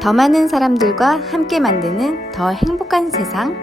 더 많은 사람들과 함께 만드는 더 행복한 세상,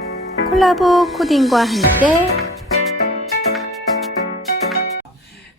콜라보 코딩과 함께.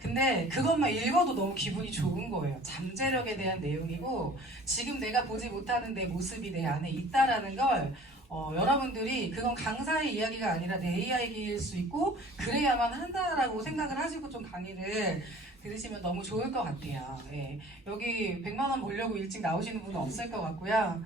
근데 그것만 읽어도 너무 기분이 좋은 거예요. 잠재력에 대한 내용이고 지금 내가 보지 못하는 내 모습이 내 안에 있다라는 걸 여러분들이 그건 강사의 이야기가 아니라 내 이야기일 수 있고 그래야만 한다라고 생각을 하시고 좀 강의를 들으시면 너무 좋을 것 같아요. 예. 여기 100만 원 벌려고 일찍 나오시는 분은 없을 것 같고요.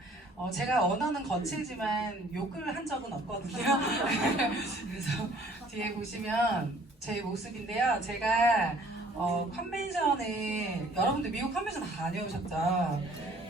제가 언어는 거칠지만 욕을 한 적은 없거든요. 그래서 뒤에 보시면 제 모습인데요. 제가 컨벤션에 여러분들 미국 컨벤션 다 다녀오셨죠?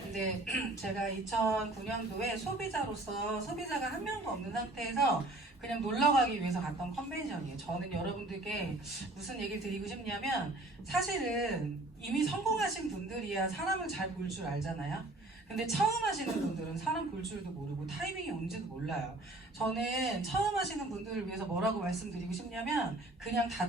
근데 제가 2009년도에 소비자로서 소비자가 한 명도 없는 상태에서 그냥 놀러 가기 위해서 갔던 컨벤션이에요. 저는 여러분들께 무슨 얘기를 드리고 싶냐면 사실은 이미 성공하신 분들이야 사람을 잘 볼 줄 알잖아요. 근데 처음 하시는 분들은 사람 볼 줄도 모르고 타이밍이 온지도 몰라요. 저는 처음 하시는 분들을 위해서 뭐라고 말씀드리고 싶냐면 그냥 다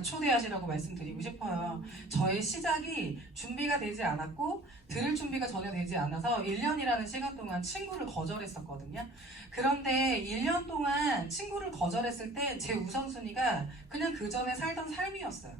초대하시라고 말씀드리고 싶어요. 저의 시작이 준비가 되지 않았고 들을 준비가 전혀 되지 않아서 1년이라는 시간 동안 친구를 거절했었거든요. 그런데 1년 동안 친구를 거절했을 때 제 우선순위가 그냥 그 전에 살던 삶이었어요.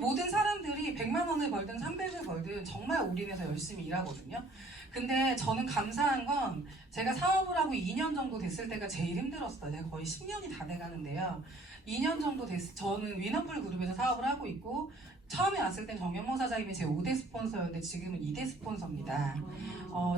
모든 사람들이 100만 원을 벌든 300을 벌든 정말 올인해서 열심히 일하거든요. 근데 저는 감사한 건 제가 사업을 하고 2년 정도 됐을 때가 제일 힘들었어요. 제가 거의 10년이 다 돼가는데요. 2년 정도 저는 위너풀 그룹에서 사업을 하고 있고 처음에 왔을 땐 정연모 사장님이 제 5대 스폰서였는데 지금은 2대 스폰서입니다.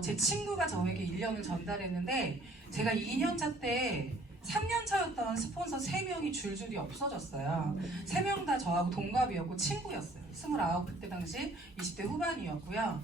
제 친구가 저에게 1년을 전달했는데 제가 2년차 때 3년 차였던 스폰서 3명이 줄줄이 없어졌어요. 3명 다 저하고 동갑이었고 친구였어요. 29 그때 당시 20대 후반이었고요.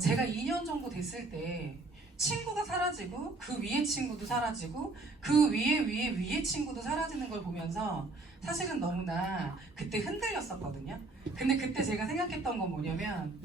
제가 2년 정도 됐을 때 친구가 사라지고 그 위에 친구도 사라지고 그 위에 친구도 사라지는 걸 보면서 사실은 너무나 그때 흔들렸었거든요. 근데 그때 제가 생각했던 건 뭐냐면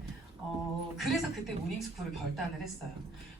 그래서 그때 모닝스쿨을 결단을 했어요.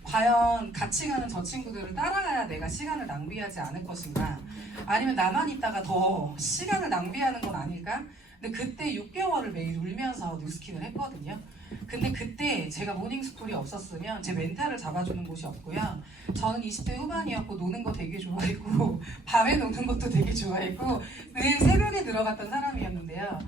과연 같이 가는 저 친구들을 따라가야 내가 시간을 낭비하지 않을 것인가, 아니면 나만 있다가 더 시간을 낭비하는 건 아닐까? 근데 그때 6개월을 매일 울면서 뉴스킨을 했거든요. 근데 그때 제가 모닝스쿨이 없었으면 제 멘탈을 잡아주는 곳이 없고요. 저는 20대 후반이었고 노는 거 되게 좋아했고 밤에 노는 것도 되게 좋아했고 늘 새벽에 들어갔던 사람이었는데요.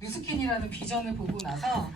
뉴스킨이라는 비전을 보고 나서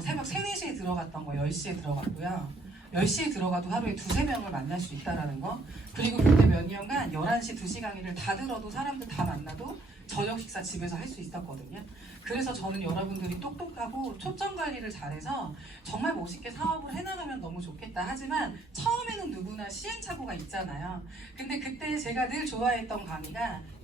새벽 3, 4시에 들어갔던 거 10시에 들어갔고요. 10시에 들어가도 하루에 2-3명을 만날 수 있다는 거. 그리고 그때 몇 년간 11시 2시 강의를 다 들어도 사람들 다 만나도 저녁 식사 집에서 할 수 있었거든요. 그래서 저는 여러분들이 똑똑하고 초점 관리를 잘해서 정말 멋있게 사업을 해나가면 너무 좋겠다. 하지만 처음에는 누구나 시행착오가 있잖아요. 근데 그때 제가 늘 좋아했던 강의가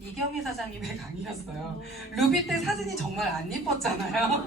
이경희 사장님의 강의였어요. 루비 때 사진이 정말 안 예뻤잖아요.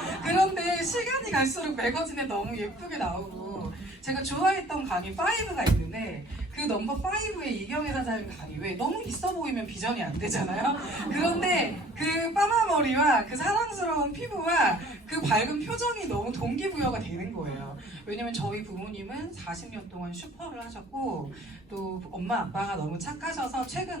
그런데 시간이 갈수록 매거진에 너무 예쁘게 나오고 제가 좋아했던 강의 5가 있는데 그 넘버 5의 이경희 사장님 강의 왜 너무 있어 보이면 비전이 안 되잖아요. 그런데 그 빠마머리와 그 사랑스러운 피부와 그 밝은 표정이 너무 동기부여가 되는 거예요. 왜냐면 저희 부모님은 40년 동안 슈퍼를 하셨고 또 엄마 아빠가 너무 착하셔서 최근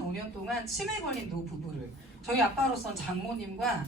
5년 동안 치매 걸린 노부부를 저희 아빠로선 장모님과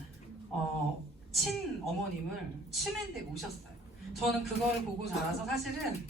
친어머님을 치매인데 모셨어요. 저는 그거를 보고 자라서 사실은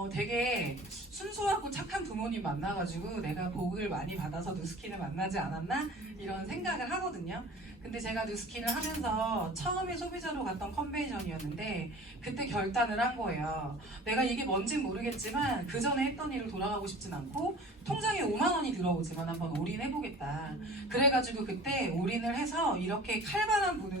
되게 순수하고 착한 부모님 만나가지고 내가 복을 많이 받아서 뉴스킨을 만나지 않았나? 이런 생각을 하거든요. 근데 제가 뉴스킨을 하면서 처음에 소비자로 갔던 컨벤션이었는데 그때 결단을 한 거예요. 내가 이게 뭔진 모르겠지만 그 전에 했던 일을 돌아가고 싶진 않고 통장에 5만 원이 들어오지만 한번 올인해보겠다. 그래가지고 그때 올인을 해서 이렇게 칼바람 부는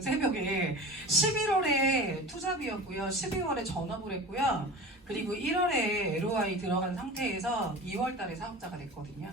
새벽에 11월에 투잡이었고요. 12월에 전업을 했고요. 그리고 1월에 LOI 들어간 상태에서 2월 달에 사업자가 됐거든요.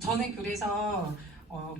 저는 그래서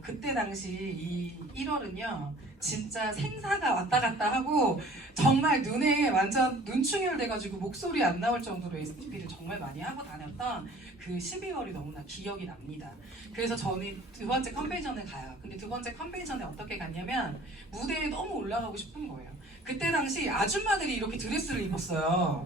그때 당시 이 1월은요 진짜 생사가 왔다 갔다 하고 정말 눈에 완전 눈충혈 돼가지고 목소리 안 나올 정도로 SP를 정말 많이 하고 다녔던 그 12월이 너무나 기억이 납니다. 그래서 저는 두 번째 컨벤션을 가요. 근데 두 번째 컨벤션에 어떻게 갔냐면 무대에 너무 올라가고 싶은 거예요. 그때 당시 아줌마들이 이렇게 드레스를 입었어요.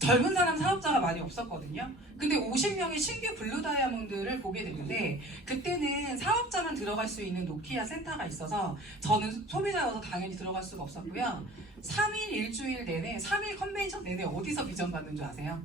젊은 사람 사업자가 많이 없었거든요. 근데 50명의 신규 블루 다이아몬드를 보게 되는데 그때는 사업자만 들어갈 수 있는 노키아 센터가 있어서 저는 소비자여서 당연히 들어갈 수가 없었고요. 3일 일주일 내내 3일 컨벤션 내내 어디서 비전 받는 줄 아세요?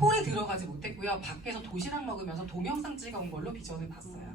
홀에 들어가지 못했고요. 밖에서 도시락 먹으면서 동영상 찍어온 걸로 비전을 봤어요.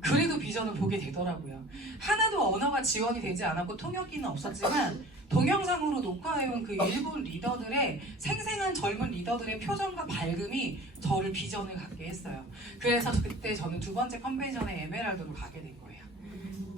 그래도 비전을 보게 되더라고요. 하나도 언어가 지원이 되지 않았고 통역기는 없었지만 동영상으로 녹화해온 그 일본 리더들의 생생한 젊은 리더들의 표정과 밝음이 저를 비전을 갖게 했어요. 그래서 그때 저는 두 번째 컨벤션에 에메랄드로 가게 된 거예요.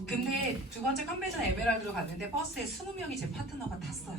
근데 두 번째 컨벤션 에메랄드로 갔는데 버스에 20명이 제 파트너가 탔어요.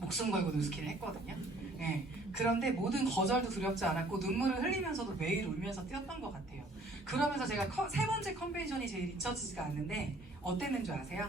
목숨 걸고 누스키를 했거든요. 네. 그런데 모든 거절도 두렵지 않았고 눈물을 흘리면서도 매일 울면서 뛰었던 것 같아요. 그러면서 제가 세 번째 컨벤션이 제일 잊혀지지가 않는데 어땠는 줄 아세요?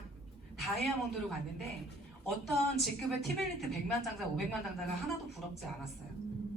다이아몬드로 갔는데 어떤 직급의 팀 엘리트 100만 장자, 500만 장자가 하나도 부럽지 않았어요.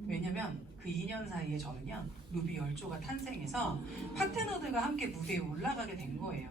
왜냐면 그 2년 사이에 저는요 루비 10조가 탄생해서 파트너들과 함께 무대에 올라가게 된 거예요.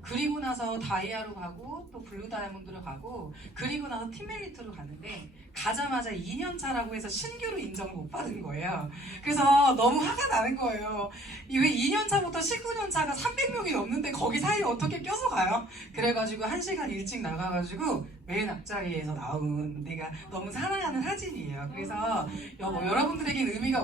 그리고 나서 다이아로 가고 또 블루 다이아몬드로 가고 그리고 나서 팀 엘리트로 갔는데 가자마자 2년 차라고 해서 신규로 인정을 못 받은 거예요. 그래서 너무 화가 나는 거예요. 왜 2년 차부터 19년 차가 300명이 넘는데 거기 사이에 어떻게 껴서 가요? 그래가지고 1시간 일찍 나가가지고 맨 앞자리에서 나온 내가 너무 사랑하는 사진이에요. 그래서 여러분들에게는 의미가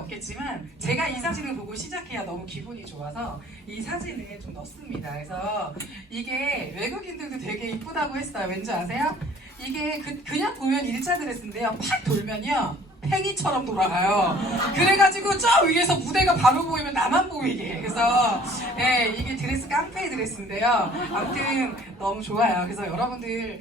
없겠지만 제가 이 사진을 보고 시작해야 너무 기분이 좋아서 이 사진을 좀 넣습니다. 그래서 이게 외국인들도 되게 이쁘다고 했어요. 왠지 아세요? 이게 그냥 보면 일자 드레스인데요. 팍 돌면요 팽이처럼 돌아가요. 그래가지고 저 위에서 무대가 바로 보이면 나만 보이게. 그래서 네, 이게 드레스 깡패 드레스인데요. 아무튼 너무 좋아요. 그래서 여러분들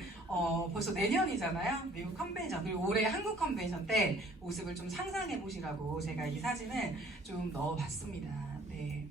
벌써 내년이잖아요. 미국 컨벤션 그리고 올해 한국 컨벤션 때 모습을 좀 상상해 보시라고 제가 이 사진을 좀 넣어봤습니다. 네.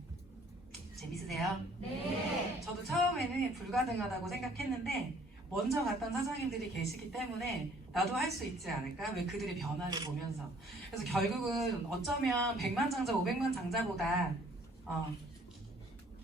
재밌으세요? 네. 저도 처음에는 불가능하다고 생각했는데 먼저 갔던 사장님들이 계시기 때문에 나도 할 수 있지 않을까? 왜 그들의 변화를 보면서. 그래서 결국은 어쩌면 100만 장자, 500만 장자보다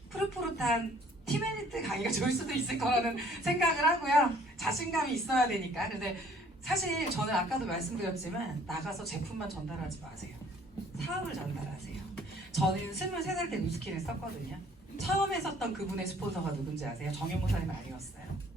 푸릇푸릇한 팀 엘리트 가기가 좋을 수도 있을 거라는 생각을 하고요. 자신감이 있어야 되니까. 근데 사실 저는 아까도 말씀드렸지만 나가서 제품만 전달하지 마세요. 사업을 전달하세요. 저는 23살 때 누스키를 썼거든요. 처음에 썼던 그분의 스폰서가 누군지 아세요? 정현무 사님 아니었어요.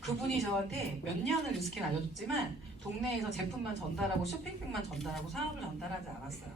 그분이 저한테 몇 년을 누스키를 알려줬지만 동네에서 제품만 전달하고 쇼핑백만 전달하고 사업을 전달하지 않았어요.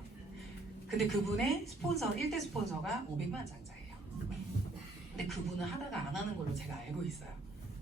근데 그분의 스폰서, 1대 스폰서가 500만 장자예요. 근데 그분은 하다가 안 하는 걸로 제가 알고 있어요.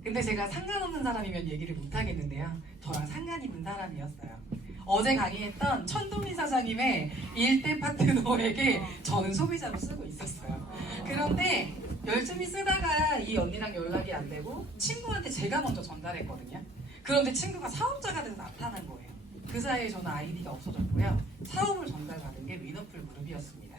근데 제가 상관없는 사람이면 얘기를 못 하겠는데요. 저랑 상관 있는 사람이었어요. 어제 강의했던 천동희 사장님의 1대 파트너에게 저는 소비자로 쓰고 있었어요. 그런데 열심히 쓰다가 이 언니랑 연락이 안 되고 친구한테 제가 먼저 전달했거든요. 그런데 친구가 사업자가 돼서 나타난 거예요. 그 사이에 저는 아이디가 없어졌고요. 사업을 전달받은 게 위너풀 그룹이었습니다.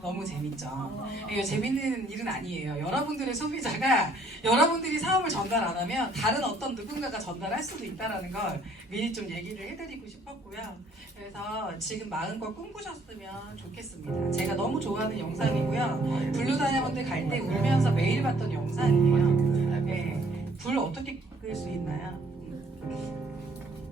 너무 재밌죠? 이게 재밌는 일은 아니에요. 여러분들의 소비자가 여러분들이 사업을 전달 안 하면 다른 어떤 누군가가 전달할 수도 있다는 걸 미리 좀 얘기를 해드리고 싶었고요. 그래서 지금 마음껏 꿈꾸셨으면 좋겠습니다. 제가 너무 좋아하는 영상이고요. 블루 다이아몬드 갈 때 울면서 매일 봤던 영상이에요. 네. 불 어떻게 끌 수 있나요?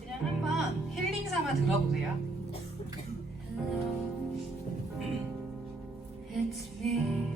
그냥 한번 힐링 삼아 들어보세요. It's me.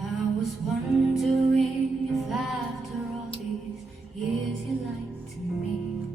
I was wondering if after all these years you'd like to me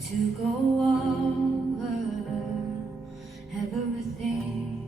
to go over everything.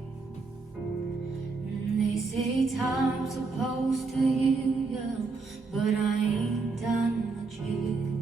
They say time's supposed to heal you, but I ain't done much healing.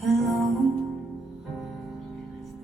Hello,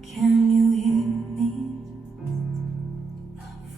can you hear me?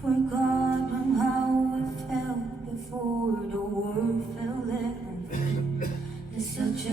Forgotten how it felt before the world fell in. There's such a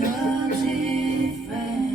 difference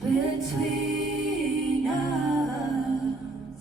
between us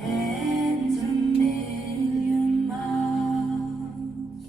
and a million miles.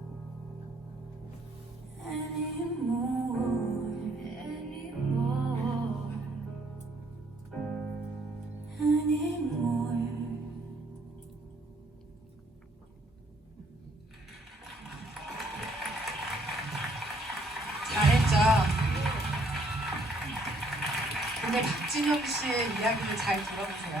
이은영 씨의 이야기를 잘 들어보세요.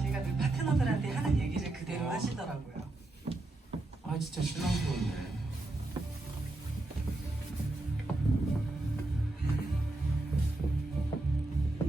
제가 늘 파트너들한테 하는 얘기를 그대로 하시더라고요. 아 진짜 실망스럽네.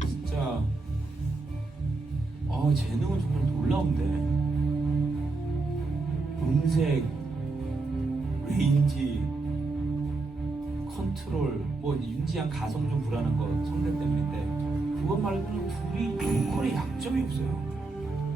진짜 재능은 정말 놀라운데 음색, 레인지, 컨트롤, 뭐 윤지한 가성 좀 불안한 거 성대 때문인데 그것 말고는 둘이 보컬에 약점이 없어요.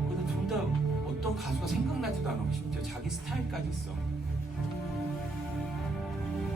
근데 둘 다 어떤 가수가 생각나지도 않아. 심지어 자기 스타일까지 있어.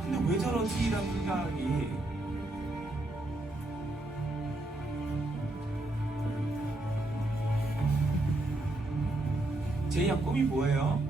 근데 왜 저러지? 라는 생각이 제이양 꿈이 뭐예요?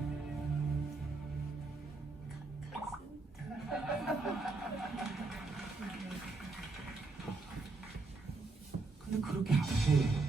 근데 그렇게 안 보여요.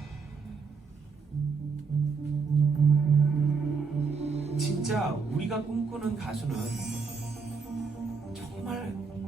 진짜 우리가 꿈꾸는 가수는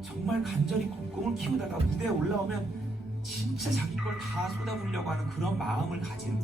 정말 간절히 꿈을 키우다가 무대에 올라오면 진짜 자기 걸 다 쏟아부으려고 하는 그런 마음을 가진,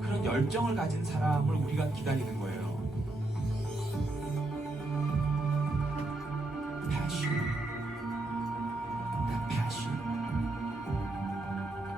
그런 열정을 가진 사람을 우리가 기다리는 거예요. Passion. That passion.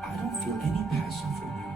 I don't feel any passion from you.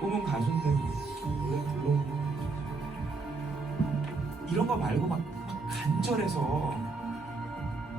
꿈은 가수인데 노래 불러보고 이런 거 말고 막 간절해서,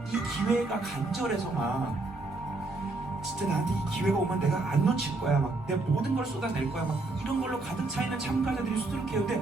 이 기회가 간절해서 막 진짜 나한테 이 기회가 오면 내가 안 놓칠 거야, 막 내 모든 걸 쏟아낼 거야, 막 이런 걸로 가득 차 있는 참가자들이 수두룩해요. 근데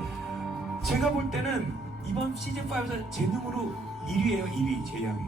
제가 볼 때는 이번 시즌 5에서 재능으로 1위예요. 1위 제이양이.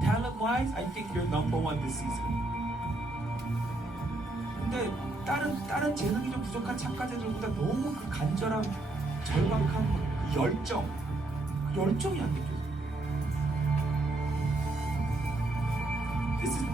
Talent wise, I think you're number one this season. 근데 다른 재능이 좀 부족한 참가자들보다 너무 그 간절한, 절박한 그 열정이 안 느껴져.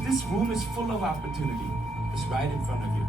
This room is full of opportunity. It's right in front of you.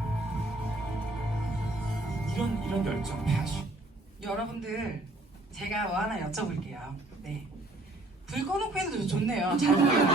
이런 열정, passion. 여러분들, 제가 뭐 하나 여쭤볼게요. 네. 불 꺼놓고 해도 좋네요. 잘 보여요.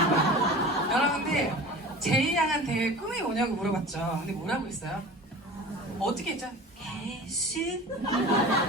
여러분들, 제이 양한테 꿈이 뭐냐고 물어봤죠. 근데 뭐라고 했어요? 어떻게 했죠? 개시?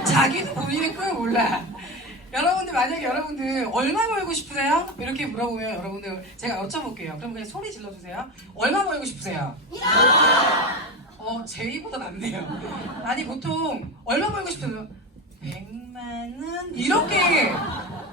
자기도 본인의 꿈을 몰라. 여러분들, 만약에 여러분들 얼마 벌고 싶으세요? 이렇게 물어보면 여러분들 제가 여쭤볼게요. 그럼 그냥 소리 질러주세요. 얼마 벌고 싶으세요? 제이보다 낫네요. 아니, 보통 얼마 벌고 싶으세요? 100만 원? 이렇게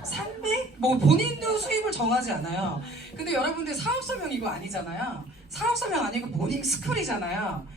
300? 뭐 본인도 수입을 정하지 않아요. 근데 여러분들 사업설명 이거 아니잖아요. 사업설명 아니고 모닝 스쿨이잖아요.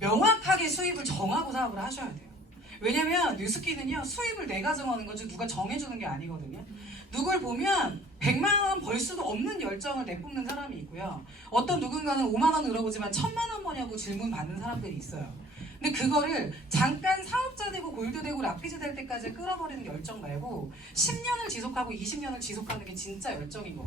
명확하게 수입을 정하고 사업을 하셔야 돼요. 왜냐면 뉴스키는요, 수입을 내가 정하는 거지 누가 정해주는 게 아니거든요. 누굴 보면 100만 원 벌 수도 없는 열정을 내뿜는 사람이 있고요. 어떤 누군가는 5만 원 들어보지만 1000만 원 버냐고 질문 받는 사람들이 있어요. 근데 그거를 잠깐 사업자 되고 골드 되고 락피즈 될 때까지 끌어버리는 열정 말고 10년을 지속하고 20년을 지속하는 게 진짜 열정인 것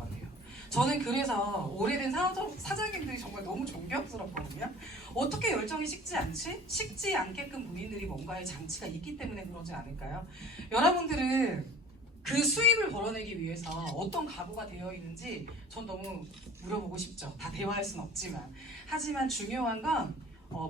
같아요. 저는 그래서 오래된 사장님들이 정말 너무 존경스럽거든요. 어떻게 열정이 식지 않게끔 본인들이 뭔가의 장치가 있기 때문에 그러지 않을까요? 여러분들은 그 수입을 벌어내기 위해서 어떤 각오가 되어 있는지 전 너무 물어보고 싶죠. 다 대화할 순 없지만. 하지만 중요한 건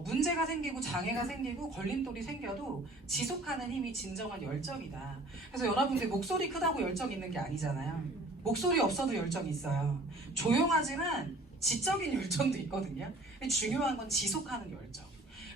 문제가 생기고 장애가 생기고 걸림돌이 생겨도 지속하는 힘이 진정한 열정이다. 그래서 여러분들 목소리 크다고 열정 있는 게 아니잖아요. 목소리 없어도 열정이 있어요. 조용하지만 지적인 열정도 있거든요. 근데 중요한 건 지속하는 열정.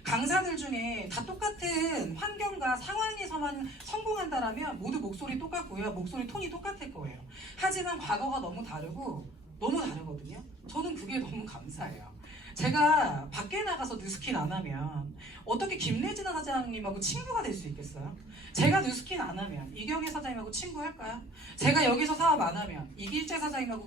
강사들 중에 다 똑같은 환경과 상황에서만 성공한다라면 모두 목소리 똑같고요. 목소리 톤이 똑같을 거예요. 하지만 과거가 너무 다르거든요. 저는 그게 너무 감사해요. 제가 밖에 나가서 뉴스킨 안 하면 어떻게 김래진아 사장님하고 친구가 될 수 있겠어요? 제가 뉴스킨 안 하면 이경혜 사장님하고 친구할까요? 제가 여기서 사업 안 하면 이길재 사장님하고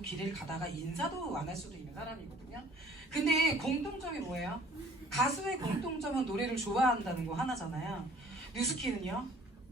길을 가다가 인사도 안 할 수도 있는 사람이거든요. 근데 공통점이 뭐예요? 가수의 공통점은 노래를 좋아한다는 거 하나잖아요. 뉴스킨은요,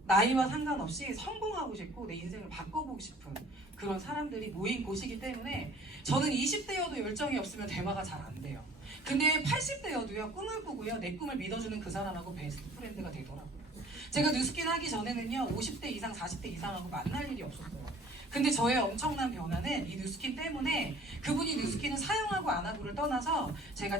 나이와 상관없이 성공하고 싶고 내 인생을 바꿔보고 싶은 그런 사람들이 모인 곳이기 때문에 저는 20대여도 열정이 없으면 대화가 잘 안 돼요. 근데 80대여도요 꿈을 꾸고요 내 꿈을 믿어주는 그 사람하고 베스트 프렌드가 되더라고요. 제가 뉴스킨 하기 전에는요 50대 이상 40대 이상하고 만날 일이 없었어요. 근데 저의 엄청난 변화는 이 뉴스킨 때문에 그분이 뉴스킨을 사용하고 안 하고를 떠나서 제가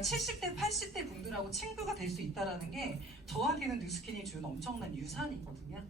70대 80대 분들하고 친구가 될 수 있다는 게 저한테는 뉴스킨이 준 엄청난 유산이거든요.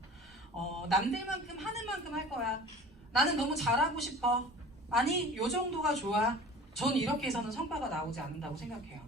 남들만큼 하는 만큼 할 거야. 나는 너무 잘하고 싶어. 아니 요 정도가 좋아. 전 이렇게 해서는 성과가 나오지 않는다고 생각해요.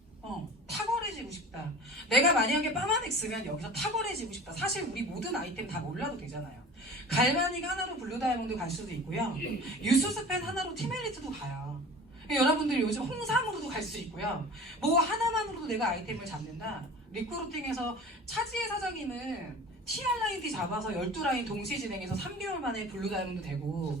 탁월해지고 싶다. 내가 만약에 빠마넥스면 여기서 탁월해지고 싶다. 사실 우리 모든 아이템 다 몰라도 되잖아요. 갈바닉 하나로 블루 다이아몬드 갈 수도 있고요. 유수스펜 하나로 티멜리트도 가요. 여러분들 요즘 홍삼으로도 갈 수 있고요. 뭐 하나만으로도 내가 아이템을 잡는다. 리크루팅에서 차지혜 사장님은 TR라인 잡아서 12라인 동시 진행해서 3개월 만에 블루 다이아몬드 되고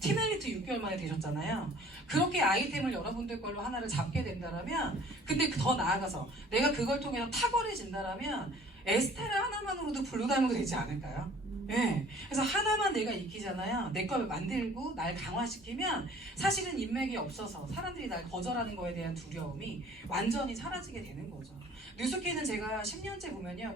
티멜리트 6개월 만에 되셨잖아요. 그렇게 아이템을 여러분들 걸로 하나를 잡게 된다면 근데 더 나아가서 내가 그걸 통해서 탁월해진다면 에스테라 하나만으로도 블루 다이아몬드 되지 않을까요? 네. 그래서 하나만 내가 익히잖아요. 내 걸 만들고 날 강화시키면 사실은 인맥이 없어서 사람들이 날 거절하는 거에 대한 두려움이 완전히 사라지게 되는 거죠. 뉴스킨은 제가 10년째 보면요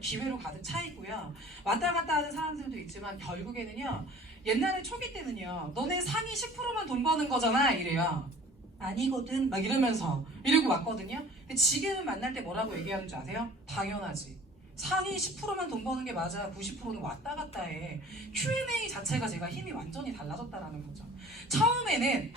기회로 가득 차 있고요. 왔다 갔다 하는 사람들도 있지만 결국에는요 옛날에 초기 때는요 너네 상위 10%만 돈 버는 거잖아 이래요. 아니거든 막 이러면서 이러고 왔거든요. 근데 지금은 만날 때 뭐라고 얘기하는 줄 아세요? 당연하지. 상위 10%만 돈 버는 게 맞아. 90%는 왔다 갔다 해. Q&A 자체가 제가 힘이 완전히 달라졌다라는 거죠. 처음에는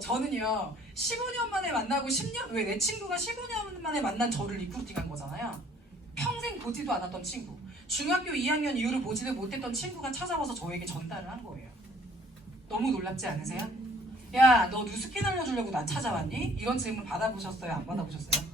저는요 15년 만에 만나고 10년 왜 내 친구가 15년 만에 만난 저를 리크루팅한 거잖아요. 평생 보지도 않았던 친구. 중학교 2학년 이후로 보지도 못했던 친구가 찾아와서 저에게 전달을 한 거예요. 너무 놀랍지 않으세요? 야, 너 뉴스킨 알려주려고 나 찾아왔니? 이런 질문 받아보셨어요? 안 받아보셨어요?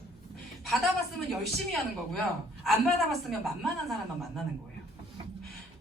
받아봤으면 열심히 하는 거고요. 안 받아봤으면 만만한 사람만 만나는 거예요.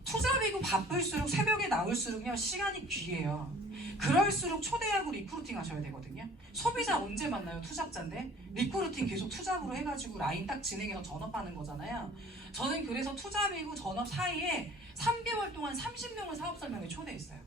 투잡이고 바쁠수록 새벽에 나올수록요 시간이 귀해요. 그럴수록 초대하고 리크루팅 하셔야 되거든요. 소비자 언제 만나요? 투잡자인데 리크루팅 계속 투잡으로 해가지고 라인 딱 진행해서 전업하는 거잖아요. 저는 그래서 투잡이고 전업 사이에 3개월 동안 30명을 사업 설명회 초대했어요.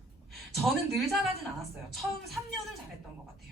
저는 늘 잘하진 않았어요. 처음 3년은 잘했던 것 같아요.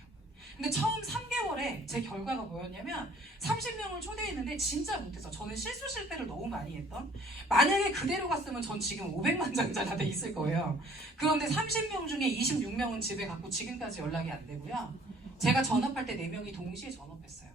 근데 처음 3개월에 제 결과가 뭐였냐면 30명을 초대했는데 진짜 못해서 저는 실수 실패를 너무 많이 했던 만약에 그대로 갔으면 전 지금 500만 장자가 돼 있을 거예요. 그런데 30명 중에 26명은 집에 갔고 지금까지 연락이 안 되고요. 제가 전업할 때 4명이 동시에 전업했어요.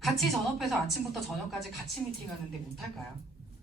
같이 전업해서 아침부터 저녁까지 같이 미팅하는데 못할까요?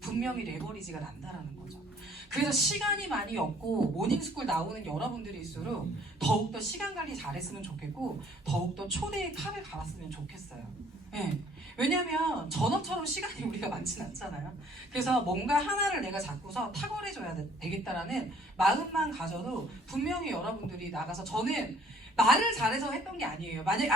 분명히 레버리지가 난다라는 거죠. 그래서 시간이 많이 없고 모닝스쿨 나오는 여러분들일수록 더욱더 시간 관리 잘했으면 좋겠고 더욱더 초대의 칼을 갈았으면 좋겠어요. 네. 왜냐하면 전업처럼 시간이 우리가 많진 않잖아요. 그래서 뭔가 하나를 내가 잡고서 탁월해져야 되겠다라는 마음만 가져도 분명히 여러분들이 나가서 저는 말을 잘해서 했던 게 아니에요.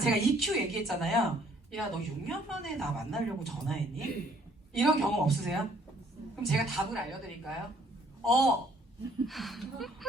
제가 EQ 얘기했잖아요. 야, 너 6년 만에 나 만나려고 전화했니? 이런 경험 없으세요? 그럼 제가 답을 알려드릴까요?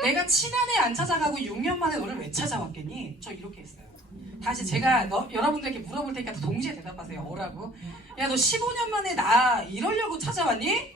내가 친한 애 안 찾아가고 6년 만에 너를 왜 찾아왔겠니? 저 이렇게 했어요. 다시 제가 여러분들에게 물어볼 테니까 동시에 대답하세요. 뭐라고? 야, 너 15년 만에 나 이러려고 찾아왔니?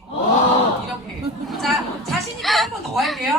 이렇게. 자, 자신 있게 한 번 더 할게요.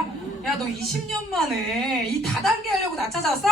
야, 너 20년 만에 이 다단계 하려고 나 찾아왔어?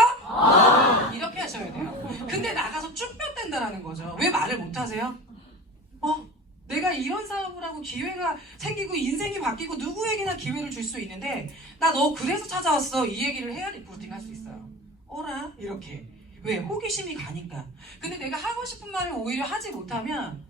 이렇게 하셔야 돼요. 근데 나가서 쭉 뼈댄다라는 거죠. 왜 말을 못 하세요? 내가 이런 사업을 하고 기회가 생기고 인생이 바뀌고 누구에게나 기회를 줄 수 있는데 나 너 그래서 찾아왔어 이 얘기를 해야 리크루팅 할 수 있어요. 어라? 이렇게. 왜? 호기심이 가니까. 근데 내가 하고 싶은 말을 오히려 하지 못하면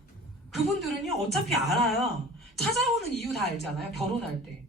그분들은요 어차피 알아요. 찾아오는 이유 다 알잖아요. 결혼할 때,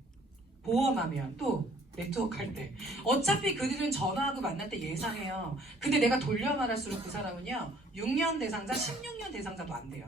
보험하면, 또 네트워크 할 때. 어차피 그들은 전화하고 만날 때 예상해요. 근데 내가 돌려 말할수록 그 사람은요 6년 대상자, 16년 대상자도 안 돼요.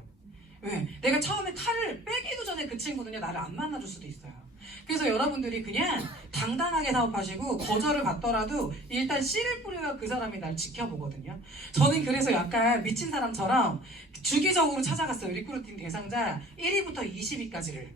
왜? 내가 처음에 칼을 빼기도 전에 그 친구는요 나를 안 만나줄 수도 있어요. 그래서 여러분들이 그냥 당당하게 사업하시고 거절을 받더라도 일단 씨를 뿌려야 그 사람이 날 지켜보거든요. 저는 그래서 약간 미친 사람처럼 주기적으로 찾아갔어요. 리크루팅 대상자 1위부터 20위까지를.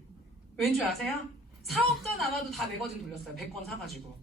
왠지 아세요? 사업자 나와도 다 매거진 돌렸어요. 100건 사가지고.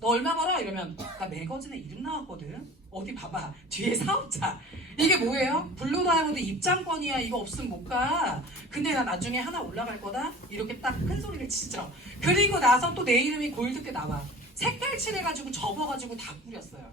너 얼마 벌어? 이러면 나 매거진에 이름 나왔거든. 어디 봐봐. 뒤에 사업자. 이게 뭐예요? 블루 다이아몬드 입장권이야. 이거 없으면 못 가. 근데 나 나중에 하나 올라갈 거다. 이렇게 딱 큰 소리를 치죠. 그리고 나서 또 내 이름이 골드게 나와. 색깔 칠해가지고 접어가지고 다 뿌렸어요.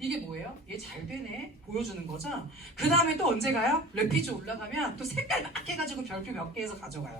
이게 뭐예요? 얘 잘 되네 보여주는 거죠. 그 다음에 또 언제 가요? 레피즈 올라가면 또 색깔 막 해가지고 별표 몇 개에서 가져가요.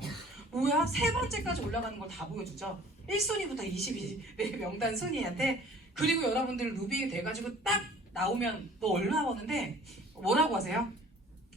뭐야? 세 번째까지 올라가는 걸 다 보여주죠. 1순위부터 22 명단 순위한테. 그리고 여러분들 루비 돼가지고 딱 나오면 너 얼마 버는데 뭐라고 하세요?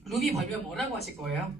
루비 벌면 뭐라고 하실 거예요?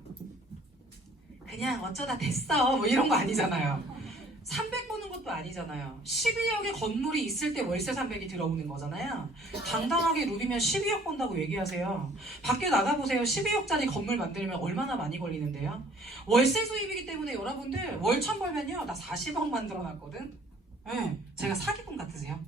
그냥 어쩌다 됐어 뭐 이런 거 아니잖아요. 300 버는 것도 아니잖아요. 12억의 건물이 있을 때 월세 300이 들어오는 거잖아요. 당당하게 루비면 12억 번다고 얘기하세요. 밖에 나가보세요. 12억짜리 건물 만들면 얼마나 많이 걸리는데요. 월세 수입이기 때문에 여러분들 월천 벌면요 나 40억 만들어놨거든. 네, 제가 사기꾼 같으세요?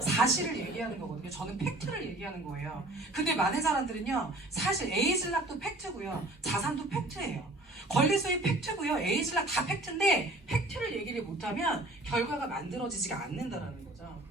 사실을 얘기하는 거거든요. 저는 팩트를 얘기하는 거예요. 근데 많은 사람들은요 사실 에이즐락도 팩트고요 자산도 팩트예요. 권리수입 팩트고요 에이즐락 다 팩트인데 팩트를 얘기를 못하면 결과가 만들어지지가 않는다라는 거죠.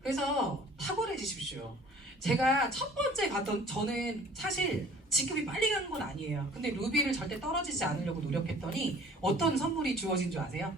그래서 탁월해지십시오. 제가 첫 번째 갔던 저는 사실 직급이 빨리 가는 건 아니에요. 근데 루비를 절대 떨어지지 않으려고 노력했더니 어떤 선물이 주어진 줄 아세요?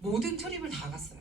모든 트립을 다 갔어요.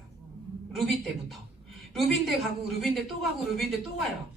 루비 때부터. 루비인데 가고 루비인데 또 가고 루비인데 또 가요.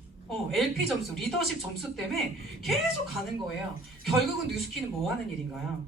LP 점수, 리더십 점수 때문에 계속 가는 거예요. 결국은 뉴스키는 뭐 하는 일인가요?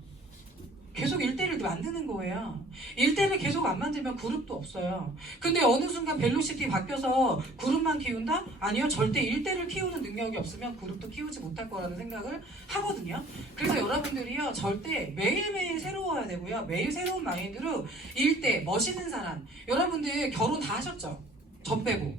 계속 1대1을 만드는 거예요. 1대1을 계속 안 만들면 그룹도 없어요. 근데 어느 순간 벨로시티 바뀌어서 그룹만 키운다? 아니요. 절대 1대1을 키우는 능력이 없으면 그룹도 키우지 못할 거라는 생각을 하거든요. 그래서 여러분들이요. 절대 매일매일 새로워야 되고요. 매일 새로운 마인드로 1대 멋있는 사람. 여러분들 결혼 다 하셨죠? 저 빼고.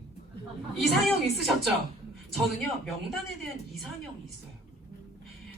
이상형 있으셨죠? 저는요. 명단에 대한 이상형이 있어요.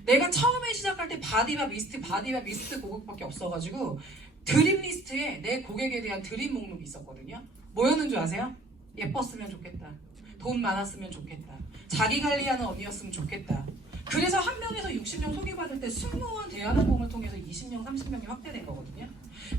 내가 처음에 시작할 때 바디바 미스트 고객밖에 없어가지고 드림 리스트에 내 고객에 대한 드림 목록이 있었거든요. 뭐였는 줄 아세요? 예뻤으면 좋겠다. 돈 많았으면 좋겠다. 자기 관리하는 언니였으면 좋겠다. 그래서 한 명에서 60명 소개받을 때 승무원 대한항공을 통해서 20명, 30명이 확대된 거거든요.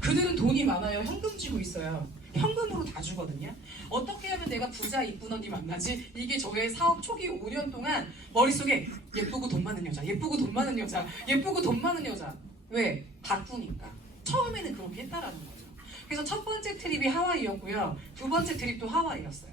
그들은 돈이 많아요. 현금 쥐고 있어요. 현금으로 다 주거든요. 어떻게 하면 내가 부자 이쁜 언니 만나지? 이게 저의 사업 초기 5년 동안 머릿속에 예쁘고 돈 많은 여자, 예쁘고 돈 많은 여자, 예쁘고 돈 많은 여자. 왜? 바꾸니까. 처음에는 그렇게 했다라는 거죠. 그래서 첫 번째 트립이 하와이였고요. 두 번째 트립도 하와이였어요.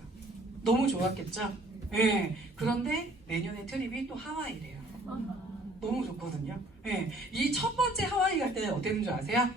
너무 좋았겠죠? 네. 그런데 내년에 트립이 또 하와이래요. 너무 좋거든요. 네. 이 첫 번째 하와이 갈 때는 어땠는 줄 아세요?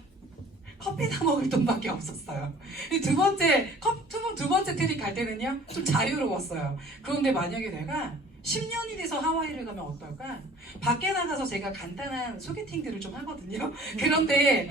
커피 사 먹을 돈밖에 없었어요. 두 번째 트립 갈 때는요 좀 자유로웠어요. 그런데 만약에 내가 10년이 돼서 하와이를 가면 어떨까? 밖에 나가서 제가 간단한 소개팅들을 좀 하거든요. 그런데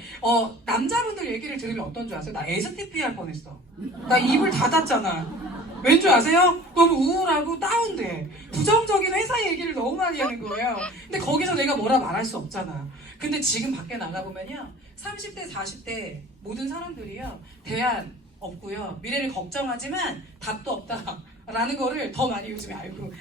남자분들 얘기를 들으면 어떤 줄 아세요? 나 STP 할 뻔했어. 나 입을 닫았잖아. 왠 줄 아세요? 너무 우울하고 다운돼. 부정적인 회사 얘기를 너무 많이 하는 거예요. 근데 거기서 내가 뭐라 말할 수 없잖아. 근데 지금 밖에 나가보면요 30대 40대 모든 사람들이요 대안 없고요 미래를 걱정하지만 답도 없다라는 거를 더 많이 요즘에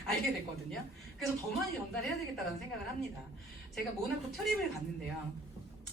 알게 됐거든요. 그래서 더 많이 전달해야 되겠다는 생각을 합니다. 제가 모나코 트립을 갔는데요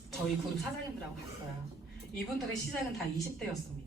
저희 그룹 사장님들하고 갔어요. 이분들의 시작은 다 20대였습니다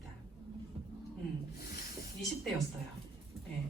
20대였어요. 네.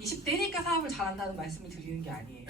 20대니까 사업을 잘한다는 말씀을 드리는 게 아니에요.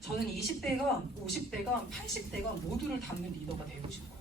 저는 20대건 50대건 80대건 모두를 담는 리더가 되고 싶어요.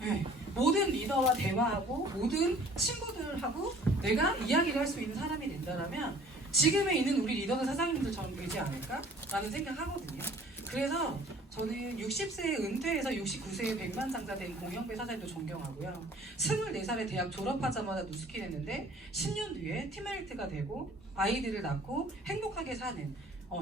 네. 모든 리더와 대화하고 모든 친구들하고 내가 이야기를 할 수 있는 사람이 된다면 지금에 있는 우리 리더들 사장님들처럼 되지 않을까라는 생각하거든요. 그래서 저는 60세에 은퇴해서 69세에 백만장자된 공영배 사장님도 존경하고요. 24살에 대학 졸업하자마자 누스킨 했는데 10년 뒤에 팀메이트가 되고 아이들을 낳고 행복하게 사는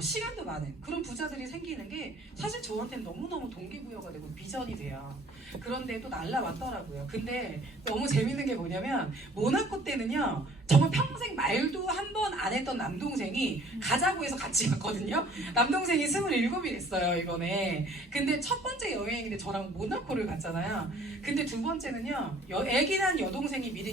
시간도 많은 그런 부자들이 생기는 게 사실 저한테는 너무너무 동기부여가 되고 비전이 돼요. 그런데 또 날라왔더라고요. 근데 너무 재밌는 게 뭐냐면 모나코 때는요 정말 평생 말도 한 번 안 했던 남동생이 가자고 해서 같이 갔거든요. 남동생이 27이 됐어요 이번에. 근데 첫 번째 여행인데 저랑 모나코를 갔잖아요. 근데 두 번째는요 애기 난 여동생이 미리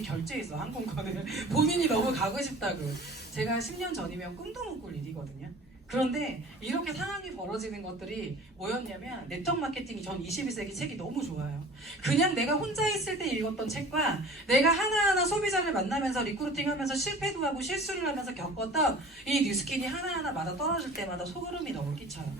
결제했어 항공권을. 본인이 너무 가고 싶다고. 제가 10년 전이면 꿈도 못 꿀 일이거든요. 그런데 이렇게 상황이 벌어지는 것들이 뭐였냐면 네트워크 마케팅이 전 21세기 책이 너무 좋아요. 그냥 내가 혼자 있을 때 읽었던 책과 내가 하나하나 소비자를 만나면서 리크루팅하면서 실패도 하고 실수를 하면서 겪었던 이 뉴스킨이 하나하나 맞아 떨어질 때마다 소름이 너무 끼쳐요.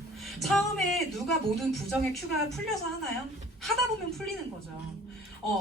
처음에 누가 모든 부정의 큐가 풀려서 하나요? 하다 보면 풀리는 거죠.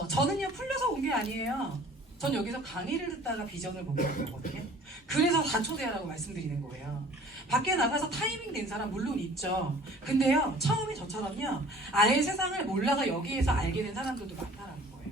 저는요 풀려서 온 게 아니에요. 전 여기서 강의를 듣다가 비전을 보게 된 거거든요. 그래서 다 초대하라고 말씀드리는 거예요. 밖에 나가서 타이밍 된 사람 물론 있죠. 근데요, 처음에 저처럼요, 아예 세상을 몰라서 여기에서 알게 된 사람들도 많다라는 거예요.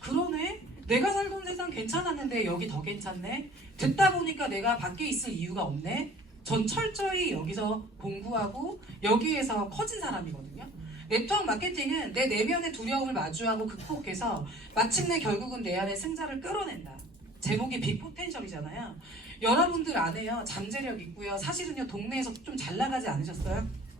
그러네? 내가 살던 세상 괜찮았는데 여기 더 괜찮네? 듣다 보니까 내가 밖에 있을 이유가 없네? 전 철저히 여기서 공부하고 여기에서 커진 사람이거든요. 네트워크 마케팅은 내 내면의 두려움을 마주하고 극복해서 마침내 결국은 내 안에 승자를 끌어낸다. 제목이 빅포텐셜이잖아요. 여러분들 안에요, 잠재력 있고요. 사실은요, 동네에서 좀 잘 나가지 않으셨어요?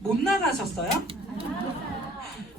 못 나가셨어요?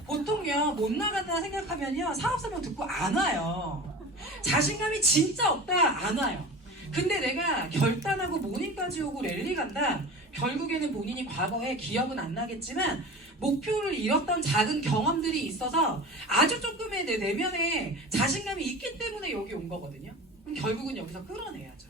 보통요, 못 나간다 생각하면요, 사업 설명 듣고 안 와요. 자신감이 진짜 없다, 안 와요. 근데 내가 결단하고 모닝까지 오고 랠리 간다. 결국에는 본인이 과거에 기억은 안 나겠지만 목표를 잃었던 작은 경험들이 있어서 아주 조금의 내 내면에 자신감이 있기 때문에 여기 온 거거든요. 그럼 결국은 여기서 끌어내야죠.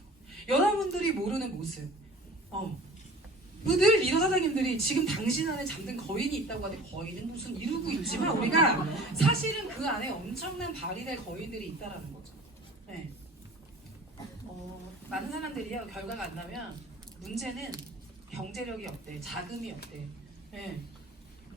여러분들이 모르는 모습. 늘 리더 사장님들이 지금 당신 안에 잠든 거인이 있다고 하는데 거인은 무슨 이루고 있지만 우리가 사실은 그 안에 엄청난 발휘될 거인들이 있다라는 거죠. 네. 많은 사람들이요, 결과가 안 나면 문제는 경제력이 없대, 자금이 없대. 네.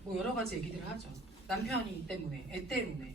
뭐 여러 가지 얘기들을 하죠. 남편이 때문에, 애 때문에.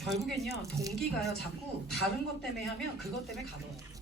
결국엔요, 동기가요, 자꾸 다른 것 때문에 하면 그것 때문에 가더라고요.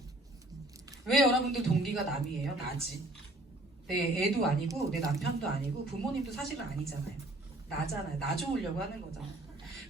왜 여러분들 동기가 남이에요? 나지. 내 애도 아니고 내 남편도 아니고 부모님도 사실은 아니잖아요. 나잖아요. 나 좋으려고 하는 거잖아요.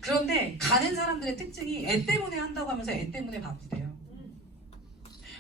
그런데 가는 사람들의 특징이 애 때문에 한다고 하면서 애 때문에 바쁘대요.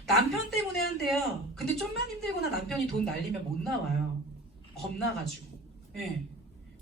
남편 때문에 한대요. 근데 좀만 힘들거나 남편이 돈 날리면 못 나와요. 겁나가지고. 예.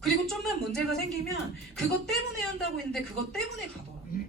그리고 좀만 문제가 생기면 그것 때문에 한다고 했는데 그것 때문에 가더라고요.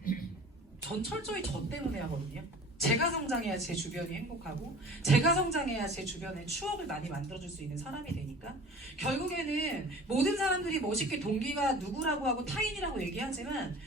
전 철저히 저 때문에 하거든요. 제가 성장해야 제 주변이 행복하고 제가 성장해야 제 주변에 추억을 많이 만들어줄 수 있는 사람이 되니까 결국에는 모든 사람들이 멋있게 동기가 누구라고 하고 타인이라고 얘기하지만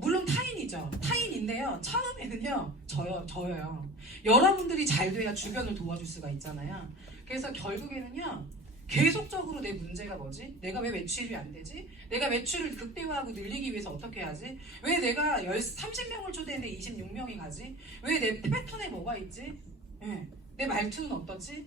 물론 타인이죠. 타인인데요. 처음에는요. 저요. 여러분들이 잘 돼야 주변을 도와줄 수가 있잖아요. 그래서 결국에는요. 계속적으로 내 문제가 뭐지? 내가 왜 매출이 안 되지? 내가 매출을 극대화하고 늘리기 위해서 어떻게 해야지? 왜 내가 30명을 초대했는데 26명이 가지? 왜 내 패턴에 뭐가 있지? 네. 내 말투는 어떻지?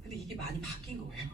근데 이게 많이 바뀐 거예요.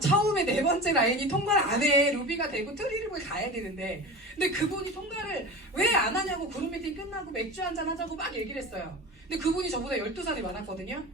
처음에 네 번째 라인이 통과를 안 해. 루비가 되고 트리를 가야 되는데 근데 그분이 통과를 왜 안 하냐고 그룹 미팅 끝나고 맥주 한잔 하자고 막 얘기를 했어요. 근데 그분이 저보다 12살이 많았거든요.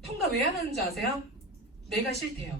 통과 왜 안 하는지 아세요? 내가 싫대요.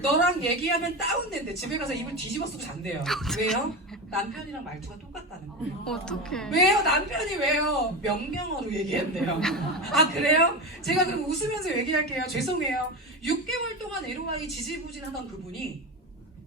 너랑 얘기하면 다운된대. 집에 가서 입을 뒤집어 쓰고 잔대요. 왜요? 남편이랑 말투가 똑같다는 거예요. 어떡해. 왜요? 남편이 왜요? 명령어로 얘기한대요. 아 그래요? 제가 그럼 웃으면서 얘기할게요. 죄송해요. 6개월 동안 LOI 지지부진하던 그분이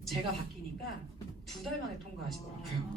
제가 바뀌니까 2달 만에 통과하시더라고요.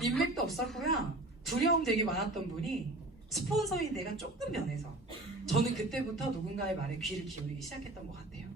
인맥도 없었고요. 두려움 되게 많았던 분이 스폰서인 내가 조금 변해서 저는 그때부터 누군가의 말에 귀를 기울이기 시작했던 것 같아요.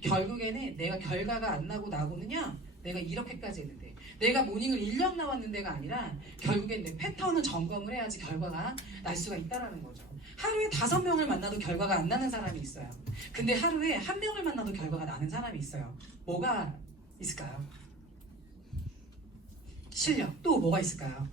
결국에는 내가 결과가 안 나고는요. 내가 이렇게까지 했는데 내가 모닝을 1년 나왔는데가 아니라 결국엔 내 패턴을 점검을 해야지 결과가 날 수가 있다는 거죠. 하루에 5명을 만나도 결과가 안 나는 사람이 있어요. 근데 하루에 1명을 만나도 결과가 나는 사람이 있어요. 뭐가 있을까요? 실력. 또 뭐가 있을까요?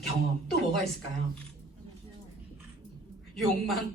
경험. 또 뭐가 있을까요? 욕망.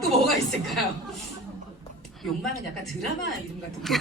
또 뭐가 있을까요? 욕망은 약간 드라마 이름 같은 거.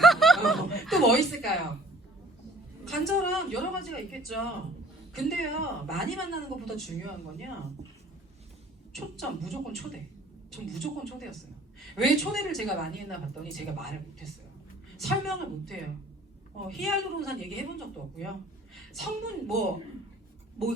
또 뭐 있을까요? 간절함 여러 가지가 있겠죠. 근데요 많이 만나는 것보다 중요한 건요 초점 무조건 초대. 전 무조건 초대였어요. 왜 초대를 제가 많이 했나 봤더니 제가 말을 못했어요. 설명을 못해요. 히알루론산 얘기해본 적도 없고요. 성분 뭐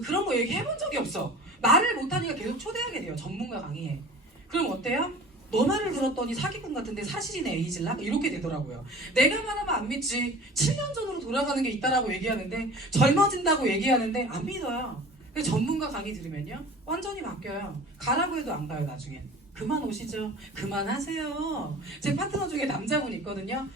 그런 거 얘기해본 적이 없어. 말을 못하니까 계속 초대하게 돼요. 전문가 강의에. 그럼 어때요? 너 말을 들었더니 사기꾼 같은데 사실이네 에이즐락? 이렇게 되더라고요. 내가 말하면 안 믿지. 7년 전으로 돌아가는 게 있다라고 얘기하는데 젊어진다고 얘기하는데 안 믿어요. 근데 전문가 강의 들으면요 완전히 바뀌어요. 가라고 해도 안 가요. 나중엔 그만 오시죠. 그만하세요. 제 파트너 중에 남자분 있거든요.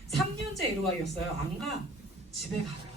3년째 LOI였어요. 안 가. 집에 가라.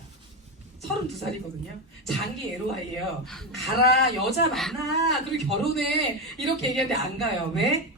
32살이거든요. 장기 LOI예요. 가라. 여자 만나. 그리고 결혼해. 이렇게 얘기하는데 안 가요. 왜?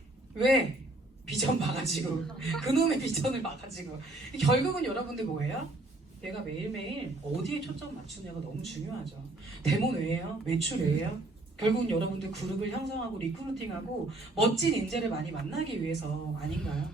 비전 막아지고 그놈의 비전을 막아지고 결국은 여러분들 뭐예요? 내가 매일매일 어디에 초점 맞추냐가 너무 중요하죠. 데모 외에요? 매출 외에요? 결국은 여러분들 그룹을 형성하고 리크루팅하고 멋진 인재를 많이 만나기 위해서 아닌가요?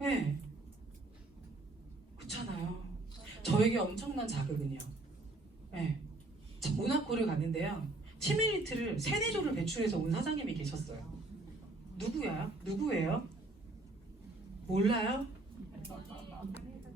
네. 그렇잖아요. 저에게 엄청난 자극은요. 네. 모나코를 갔는데요. 팀 엘리트를 3-4조를 배출해서 온 사장님이 계셨어요. 누구예요? 몰라요?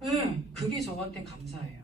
네, 그게 저한텐 감사해요.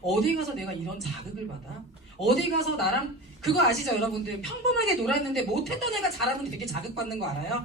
어디 가서 내가 이런 자극을 받아? 어디 가서 나랑 그거 아시죠 여러분들? 평범하게 놀았는데 못했던 애가 잘하면 되게 자극받는 거 알아요?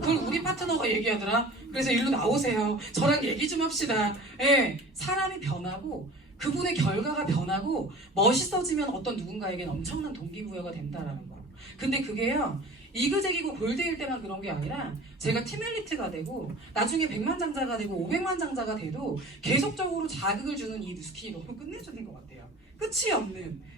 그걸 우리 파트너가 얘기하더라. 그래서 일로 나오세요. 저랑 얘기 좀 합시다. 예, 사람이 변하고 그분의 결과가 변하고 멋있어지면 어떤 누군가에겐 엄청난 동기부여가 된다라는 거. 근데 그게요. 이그젝이고 골드일 때만 그런 게 아니라 제가 팀 엘리트가 되고 나중에 100만 장자가 되고 500만 장자가 돼도 계속적으로 자극을 주는 이 뉴스킨이 너무 끝내주는 것 같아요. 끝이 없는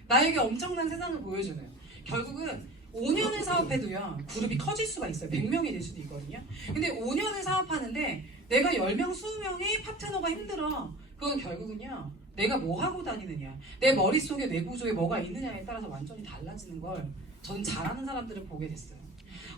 나에게 엄청난 세상을 보여주는 결국은 5년을 사업해도요 그룹이 커질 수가 있어요. 100명이 될 수도 있거든요. 근데 5년을 사업하는데 내가 10명, 20명의 파트너가 힘들어. 그건 결국은요 내가 뭐 하고 다니느냐 내 머릿속에 뇌 구조에 뭐가 있느냐에 따라서 완전히 달라지는 걸 저는 잘하는 사람들을 보게 됐어요.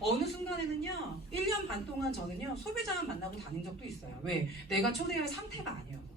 어느 순간에는요 1년 반 동안 저는요 소비자만 만나고 다닌 적도 있어요. 왜? 내가 초대할 상태가 아니어서.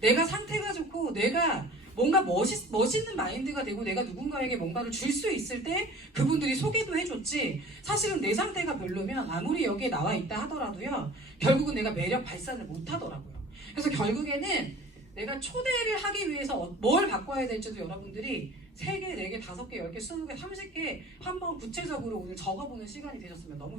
내가 상태가 좋고 내가 뭔가 멋있는 마인드가 되고 내가 누군가에게 뭔가를 줄 수 있을 때 그분들이 소개도 해줬지 사실은 내 상태가 별로면 아무리 여기에 나와 있다 하더라도요 결국은 내가 매력 발산을 못 하더라고요. 그래서 결국에는 내가 초대를 하기 위해서 뭘 바꿔야 될지도 여러분들이 3개, 4개, 5개, 10개, 20개, 30개 한번 구체적으로 오늘 적어보는 시간이 되셨으면 너무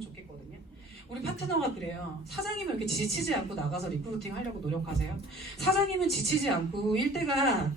좋겠거든요. 우리 파트너가 그래요. 사장님은 이렇게 지치지 않고 나가서 리크루팅 하려고 노력하세요? 사장님은 지치지 않고 일대가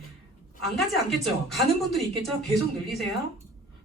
안 가지 않겠죠? 가는 분들이 있겠죠? 계속 늘리세요?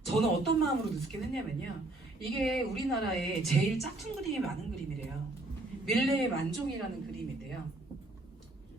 저는 어떤 마음으로 느끼긴 했냐면요. 이게 우리나라에 제일 짝퉁 그림이 많은 그림이래요. 밀레의 만종이라는 그림인데요.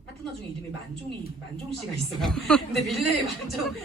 파트너 중에 이름이 만종씨가 있어요. 근데 밀레의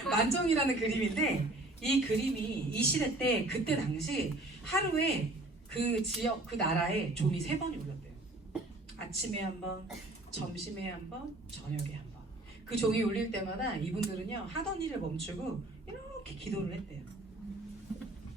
만종이라는 그림인데 이 그림이 이 시대 때 그때 당시 하루에 그 지역 그 나라에 종이 3번이 울렸대요. 아침에 한 번, 점심에 한 번, 저녁에 한 번. 그 종이 울릴 때마다 이분들은요 하던 일을 멈추고 이렇게 기도를 했대요.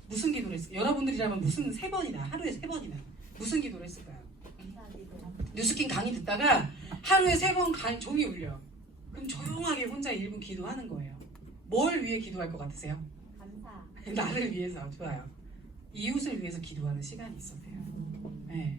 무슨 기도를 했을까요? 여러분들이라면 무슨 3번이나 하루에 3번이나 무슨 기도를 했을까요? 뉴스킨 강의 듣다가 하루에 3번 종이 울려. 그럼 조용하게 혼자 1분 기도하는 거예요. 뭘 위해 기도할 것 같으세요? 감사. 나를 위해서. 좋아요. 이웃을 위해서 기도하는 시간이 있었대요. 네.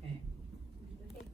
네.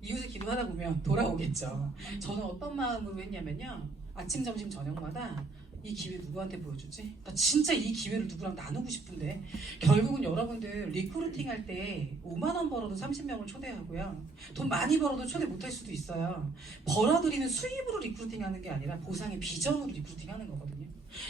이웃을 기도하다 보면 돌아오겠죠. 저는 어떤 마음으로 했냐면요. 아침, 점심, 저녁마다 이 기회 누구한테 보여주지? 나 진짜 이 기회를 누구랑 나누고 싶은데 결국은 여러분들 리크루팅 할 때 5만 원 벌어도 30명을 초대하고요. 돈 많이 벌어도 초대 못할 수도 있어요. 벌어들이는 수입으로 리크루팅하는 게 아니라 보상의 비전으로 리크루팅하는 거거든요.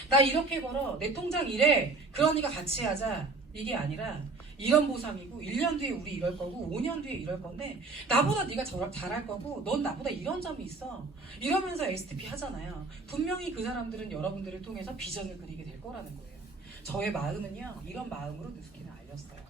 나 이렇게 벌어. 내 통장 이래. 그러니까 같이 하자. 이게 아니라 이런 보상이고 1년 뒤에 우리 이럴 거고 5년 뒤에 이럴 건데 나보다 네가 잘할 거고 넌 나보다 이런 점이 있어 이러면서 STP 하잖아요. 분명히 그 사람들은 여러분들을 통해서 비전을 그리게 될 거라는 거예요. 저의 마음은요 이런 마음으로 뉴스킨을 알렸어요.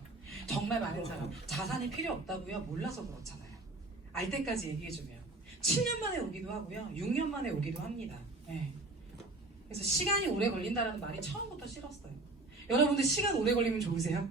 정말 많은 사람 자산이 필요 없다고요? 몰라서 그렇잖아요. 알 때까지 얘기해주면 7년 만에 오기도 하고요 6년 만에 오기도 합니다. 네. 그래서 시간이 오래 걸린다는 말이 처음부터 싫었어요. 여러분들 시간 오래 걸리면 좋으세요?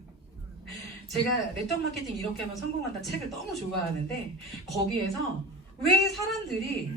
제가 네트워크 마케팅 이렇게 하면 성공한다 책을 너무 좋아하는데 거기에서 왜 사람들이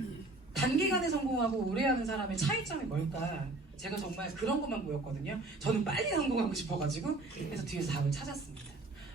단기간에 성공하고 오래 하는 사람의 차이점이 뭘까? 제가 정말 그런 것만 보였거든요. 저는 빨리 성공하고 싶어가지고 그래서 뒤에서 답을 찾았습니다.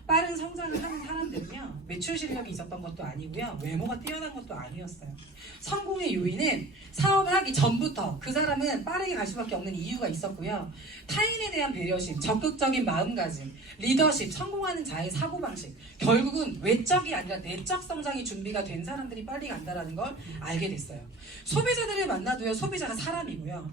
빠른 성장을 하는 사람들은요 매출 실력이 있었던 것도 아니고요 외모가 뛰어난 것도 아니었어요. 성공의 요인은 사업을 하기 전부터 그 사람은 빠르게 갈 수밖에 없는 이유가 있었고요. 타인에 대한 배려심, 적극적인 마음가짐, 리더십, 성공하는 자의 사고방식 결국은 외적이 아니라 내적 성장이 준비가 된 사람들이 빨리 간다는 걸 알게 됐어요. 소비자들을 만나도요 소비자가 사람이고요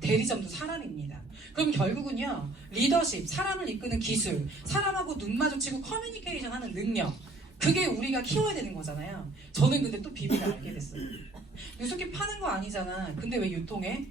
대리점도 사람입니다. 그럼 결국은요 리더십, 사람을 이끄는 기술, 사람하고 눈 마주치고 커뮤니케이션 하는 능력 그게 우리가 키워야 되는 거잖아요. 저는 근데 또 비밀을 알게 됐어요. 뉴스킨 파는 거 아니잖아. 근데 왜 유통해?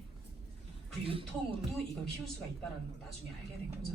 그 유통으로도 이걸 키울 수가 있다는 걸 나중에 알게 된 거죠.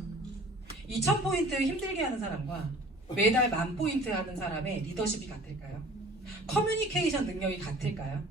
2,000포인트 힘들게 하는 사람과 매달 10,000포인트 하는 사람의 리더십이 같을까요? 커뮤니케이션 능력이 같을까요?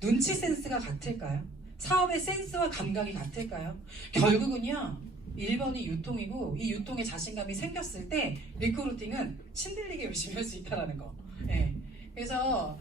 눈치 센스가 같을까요? 사업의 센스와 감각이 같을까요? 결국은요, 1번이 유통이고 이 유통에 자신감이 생겼을 때 리크루팅은 신들리게 열심히 할 수 있다는 거. 예. 그래서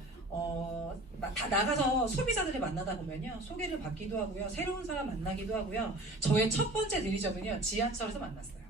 다 나가서 소비자들을 만나다 보면요, 소개를 받기도 하고요, 새로운 사람 만나기도 하고요. 저의 첫 번째 대리점은요, 지하철에서 만났어요.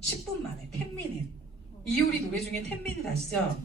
10분 만에 10minute. 이효리 노래 중에 10minute 아시죠?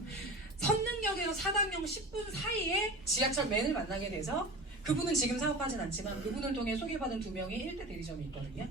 선릉역에서 사당역 10분 사이에 지하철맨을 만나게 돼서, 그분은 지금 사업하진 않지만 그분을 통해 소개받은 2명이 1대 대리점이 있거든요.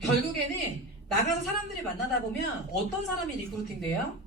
결국에는 나가서 사람들이 만나다 보면 어떤 사람이 리크루팅 돼요?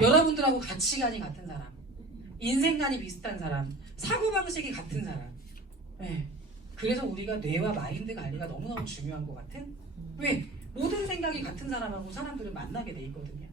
여러분들하고 가치관이 같은 사람, 인생관이 비슷한 사람, 사고방식이 같은 사람. 네. 그래서 우리가 뇌와 마인드 관리가 너무너무 중요한 것 같은? 왜? 모든 생각이 같은 사람하고 사람들을 만나게 돼 있거든요.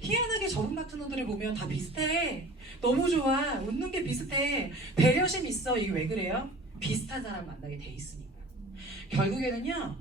희한하게 저분 파트너들을 보면 다 비슷해. 너무 좋아. 웃는 게 비슷해. 배려심 있어. 이게 왜 그래요? 비슷한 사람 만나게 돼 있으니까. 결국에는요,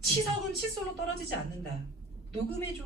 치석은 칫솔로 떨어지지 않는다. 녹음해줘.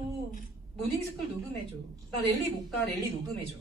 모닝스쿨 녹음해줘. 나 랠리 못 가. 랠리 녹음해줘.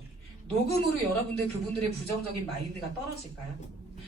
녹음으로 여러분들 그분들의 부정적인 마인드가 떨어질까요?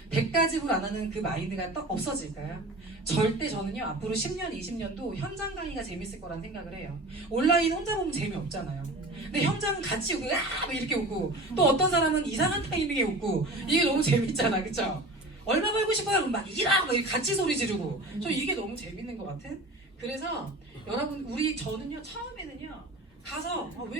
100가지로 안 하는 그 마인드가 없어질까요? 절대 저는요, 앞으로 10년, 20년도 현장 강의가 재밌을 거란 생각을 해요. 온라인 혼자 보면 재미없잖아요. 근데 현장은 같이 웃고, 막 이렇게 웃고, 또 어떤 사람은 이상한 타이밍에 웃고, 이게 너무 재밌잖아, 그쵸? 얼마 벌고 싶어요? 그럼 막 이라고 같이 소리 지르고. 저 이게 너무 재밌는 것 같은? 그래서 여러분, 저는요, 처음에는요, 가서 왜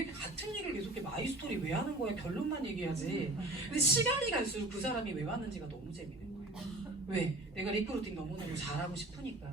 이렇게 같은 얘기를 계속 이렇게 마이 스토리 왜 하는 거야? 결론만 얘기하지. 근데 시간이 갈수록 그 사람이 왜 왔는지가 너무 재밌는 거예요. 왜? 내가 리크루팅 너무너무 잘하고 싶으니까.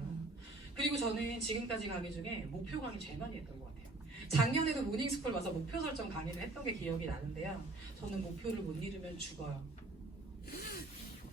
그리고 저는 지금까지 강의 중에 목표 강의 제일 많이 했던 것 같아요. 작년에도 모닝스쿨 와서 목표 설정 강의를 했던 게 기억이 나는데요. 저는 목표를 못 이루면 죽어요.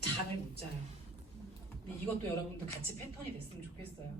잠을 못 자요. 근데 이것도 여러분들 같이 패턴이 됐으면 좋겠어요.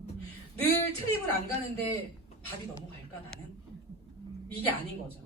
늘 트립을 안 가는데 밥이 넘어갈까 나는? 이게 아닌 거죠.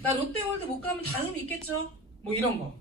나 롯데월드 못 가면 다음이 있겠죠? 뭐 이런 거.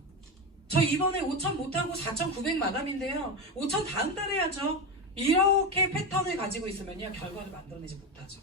저 이번에 5천 못하고 4,900 마감인데요. 5천 다음 달에 해야죠. 이렇게 패턴을 가지고 있으면요, 결과를 만들어내지 못하죠.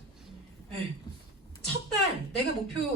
네. 첫 달, 내가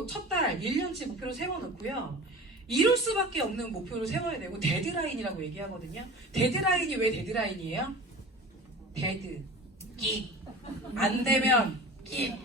첫 달 1년치 목표를 세워놓고요. 이룰 수밖에 없는 목표를 세워야 되고, 데드라인이라고 얘기하거든요. 데드라인이 왜 데드라인이에요? 안 되면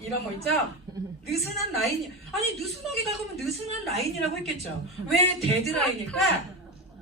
이런 거 있죠? 느슨한 라인이, 아니 느슨하게 가면 느슨한 라인이라고 했겠죠. 왜 데드라인일까?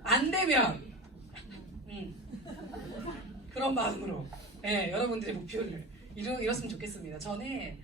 안 되면 그런 마음으로, 예, 여러분들의 목표를 이뤘으면 좋겠습니다. 저는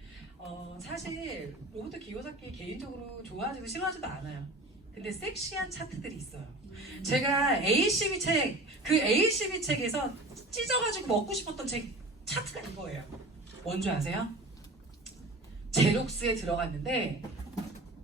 사실 로봇 기호잡기 개인적으로 좋아하지도 싫어하지도 않아요. 근데 섹시한 차트들이 있어요. 제가 ACB 책, 그 ACB 책에서 찢어가지고 먹고 싶었던 책 차트가 이거예요. 뭔지 아세요? 제록스에 들어갔는데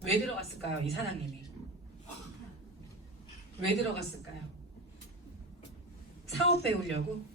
왜 들어갔을까요? 이 사장님이 왜 들어갔을까요? 사업 배우려고?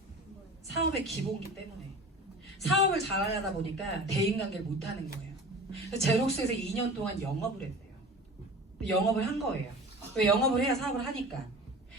사업의 기본기 때문에. 사업을 잘하려다 보니까 대인관계를 못하는 거예요. 그래서 제록스에서 2년 동안 영업을 했대요. 영업을 한 거예요. 왜? 영업을 해야 사업을 하니까.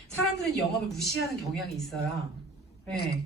사람들은 영업을 무시하는 경향이 있어요. 네.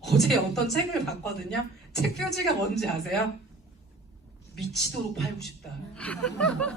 어제 어떤 책을 봤거든요. 책 표지가 뭔지 아세요? 미치도록 팔고 싶다.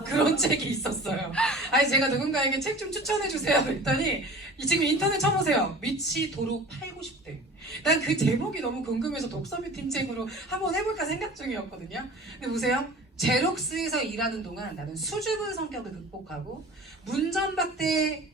그런 책이 있었어요. 아니, 제가 누군가에게 책 좀 추천해주세요 그랬더니, 지금 인터넷 쳐보세요. 미치도록 팔고 싶대. 난 그 제목이 너무 궁금해서 독서뷰 팀 책으로 한번 해볼까 생각 중이었거든요. 근데 보세요. 제록스에서 일하는 동안 나는 수줍은 성격을 극복하고 문전박대하는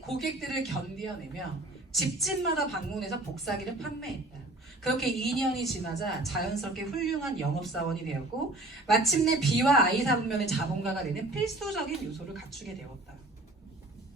고객들을 견뎌내며 집집마다 방문해서 복사기를 판매했다. 그렇게 2년이 지나자 자연스럽게 훌륭한 영업사원이 되었고, 마침내 B와 I 사분면의 자본가가 되는 필수적인 요소를 갖추게 되었다.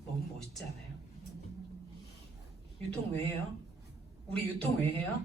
너무 멋있지 않아요? 유통 왜 해요? 우리 유통 왜 해요?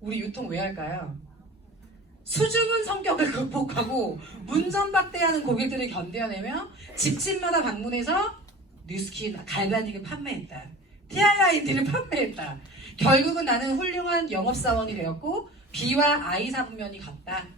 우리 유통 왜 할까요? 수줍은 성격을 극복하고 문전박대하는 고객들을 견뎌내며 집집마다 방문해서 뉴스킨, 갈바닉을 판매했다. TIID를 판매했다. 결국은 나는 훌륭한 영업사원이 되었고 B와 I 사분면이 같다.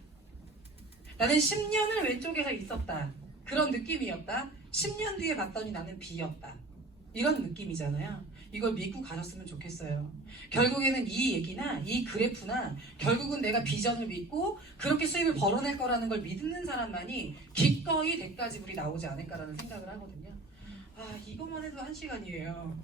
나는 10년을 왼쪽에서 있었다. 그런 느낌이었다. 10년 뒤에 봤더니 나는 B였다. 이런 느낌이잖아요. 이걸 믿고 가셨으면 좋겠어요. 결국에는 이 얘기나 이 그래프나 결국은 내가 비전을 믿고 그렇게 수입을 벌어낼 거라는 걸 믿는 사람만이 기꺼이 대가지불이 나오지 않을까라는 생각을 하거든요. 아, 이것만 해도 1시간이에요.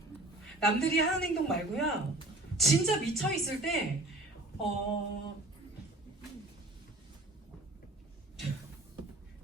남들이 하는 행동 말고요. 진짜 미쳐 있을 때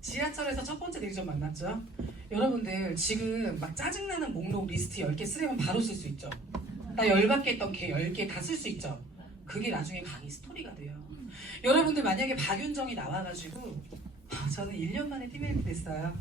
지하철에서 첫 번째 대리점 만났죠. 여러분들 지금 막 짜증나는 목록 리스트 10개 쓰려면 바로 쓸 수 있죠. 나 열받게 했던 걔 10개 다 쓸 수 있죠. 그게 나중에 강의 스토리가 돼요. 여러분들 만약에 박윤정이 나와가지고 저는 1년 만에 팀메이트 됐어요.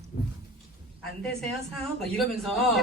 안 되세요 사업? 막 이러면서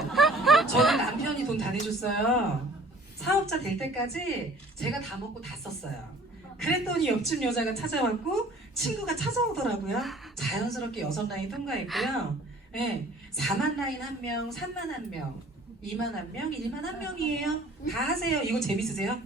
저는 남편이 돈 다 내줬어요. 사업자 될 때까지 제가 다 먹고 다 썼어요. 그랬더니 옆집 여자가 찾아왔고 친구가 찾아오더라고요. 자연스럽게 6라인 통과했고요. 네, 4만 라인 1명, 3만 1명, 2만 1명, 1만 1명이에요. 다 하세요. 이거 재밌으세요?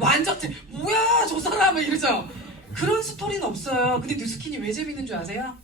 완전 뭐야 저 사람 이러죠. 그런 스토리는 없어요. 근데 뉴스킨이 왜 재밌는 줄 아세요?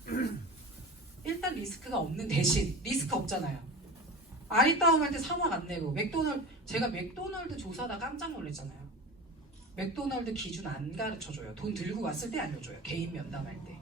일단 리스크가 없는 대신 리스크 없잖아요. 아리따움 할 때 상황 안 내고 제가 맥도날드 조사다 깜짝 놀랐잖아요. 맥도날드 기준 안 가르쳐줘요. 돈 들고 왔을 때 알려줘요. 개인 면담할 때.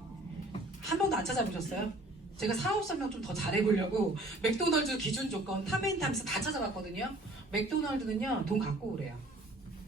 한 번도 안 찾아보셨어요? 제가 사업 설명 좀 더 잘해보려고 맥도날드 기준 조건 탐앤탐에서 다 찾아봤거든요. 맥도날드는요 돈 갖고 오래요.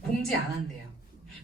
공지 안 한대요.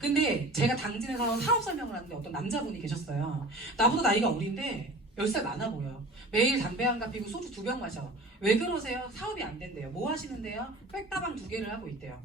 근데 제가 당진에서 사업 설명을 하는데 어떤 남자분이 계셨어요. 나보다 나이가 어린데 10살 많아 보여. 매일 담배 한 갑 피고 소주 2병 마셔. 왜 그러세요? 사업이 안 된대요. 뭐 하시는데요? 백다방 2개를 하고 있대요.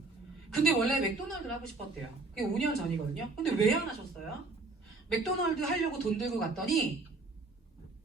근데 원래 맥도날드를 하고 싶었대요. 그게 5년 전이거든요. 근데 왜 안 하셨어요? 맥도날드 하려고 돈 들고 갔더니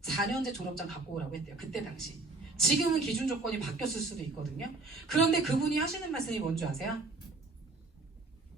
4년제 졸업장 갖고 오라고 했대요. 그때 당시. 지금은 기준 조건이 바뀌었을 수도 있거든요. 그런데 그분이 하시는 말씀이 뭔지 아세요?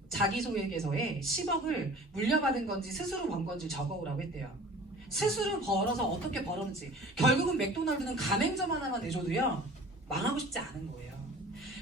자기소개서에 10억을 물려받은 건지 스스로 번 건지 적어오라고 했대요. 스스로 벌어서 어떻게 벌었는지. 결국은 맥도날드는 가맹점 하나만 내줘도요 망하고 싶지 않은 거예요.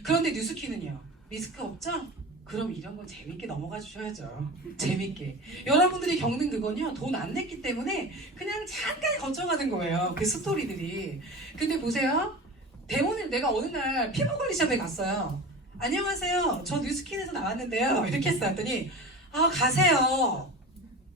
그런데 뉴스키는요 리스크 없죠? 그럼 이런 건 재밌게 넘어가 주셔야죠. 재밌게. 여러분들이 겪는 그건요 돈 안 냈기 때문에 그냥 잠깐 거쳐가는 거예요. 그 스토리들이. 근데 보세요. 대본을 내가 어느 날 피부관리샵에 갔어요. 안녕하세요. 저 뉴스킨에서 나왔는데요. 이렇게 했더니 가세요.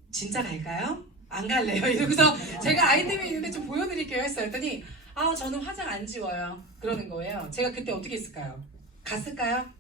진짜 갈까요? 안 갈래요. 이러고서 제가 아이템이 있는데 좀 보여드릴게요 했더니 저는 화장 안 지워요. 그러는 거예요. 제가 그때 어떻게 했을까요? 갔을까요?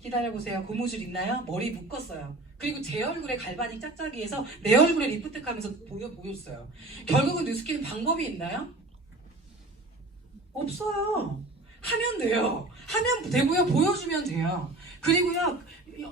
기다려보세요. 고무줄 있나요? 머리 묶었어요. 그리고 제 얼굴에 갈바닉 짝짝이해서 내 얼굴에 리프트 하면서 보였어요. 결국은 뉴스키는 방법이 있나요? 없어요. 하면 돼요. 하면 되고요. 보여주면 돼요. 그리고요.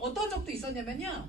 어떤 적도 있었냐면요.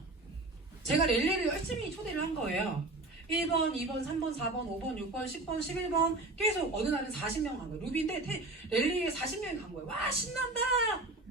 제가 랠리를 열심히 초대를 한 거예요. 1번, 2번, 3번, 4번, 5번, 6번, 10번, 11번 계속 어느 날은 40명 간 거예요. 루비인데 랠리에 40명이 간 거예요. 와 신난다.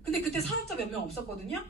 근데 그때 사업자 몇 명 없었거든요.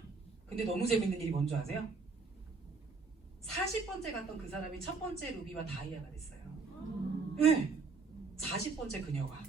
근데 너무 재밌는 일이 뭔지 아세요? 40번째 갔던 그 사람이 첫 번째 루비와 다이아가 됐어요. 네. 40번째 그녀가.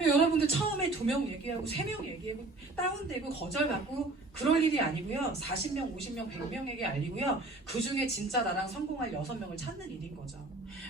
여러분들 처음에 2명 얘기하고 3명 얘기하고 다운되고 거절받고 그럴 일이 아니고요. 40명, 50명, 100명에게 알리고요. 그중에 진짜 나랑 성공할 6명을 찾는 일인 거죠.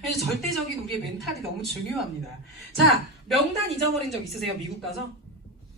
그래서 절대적인 우리의 멘탈이 너무 중요합니다. 자, 명단 잊어버린 적 있으세요? 미국 가서?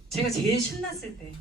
제가 제일 신났을 때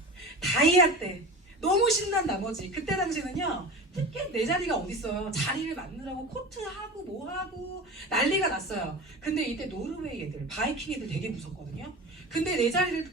다이아 때 너무 신난 나머지 그때 당시는요 티켓 내 자리가 어딨어요. 자리를 만들라고 코트하고 뭐하고 난리가 났어요. 근데 이때 노르웨이 애들 바이킹 애들 되게 무섭거든요. 근데 내 자리를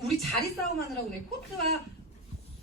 우리 자리 싸움 하느라고 내 코트와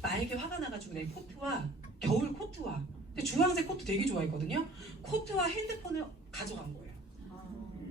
나에게 화가 나가지고 내 코트와 겨울 코트와 근데 주황색 코트 되게 좋아했거든요. 코트와 핸드폰을 가져간 거예요.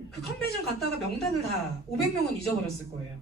그 컨벤션 갔다가 명단을 다 500명은 잊어버렸을 거예요.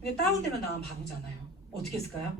근데 다운되면 나면 바보잖아요. 어떻게 했을까요?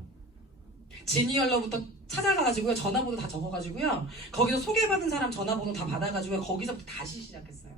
지니얼러부터 찾아가가지고요. 전화번호 다 적어가지고요. 거기서 소개받은 사람 전화번호 다 받아가지고 거기서부터 다시 시작했어요.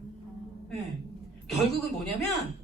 네. 결국은 뭐냐면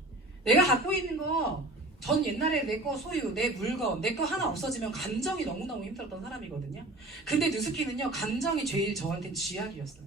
내가 갖고 있는 거 전 옛날에 내 거 소유, 내 물건, 내 거 하나 없어지면 감정이 너무너무 힘들었던 사람이거든요. 근데 뉴스키는요. 감정이 제일 저한테는 쥐약이었어요.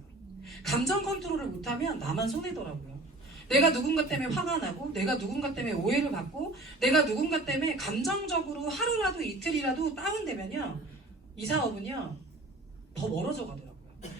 감정 컨트롤을 못하면 나만 손해더라고요. 내가 누군가 때문에 화가 나고 내가 누군가 때문에 오해를 받고 내가 누군가 때문에 감정적으로 하루라도 이틀이라도 다운되면요 이 사업은요 더 멀어져 가더라고요.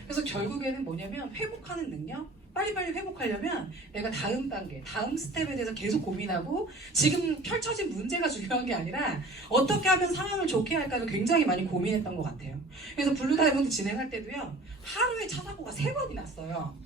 그래서 결국에는 뭐냐면 회복하는 능력 빨리빨리 회복하려면 내가 다음 단계 다음 스텝에 대해서 계속 고민하고 지금 펼쳐진 문제가 중요한 게 아니라 어떻게 하면 상황을 좋게 할까를 굉장히 많이 고민했던 것 같아요. 그래서 블루다이몬드 진행할 때도요 하루에 차 사고가 3번이 났어요.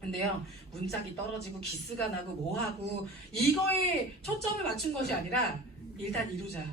근데요 문짝이 떨어지고 기스가 나고 뭐하고 이거에 초점을 맞춘 것이 아니라 일단 이루자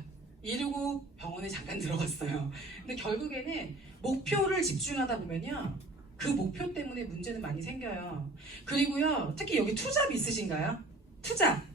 이러고 병원에 잠깐 들어갔어요. 근데 결국에는 목표를 집중하다 보면요, 그 목표 때문에 문제는 많이 생겨요. 그리고요, 특히 여기 투잡 있으신가요? 투잡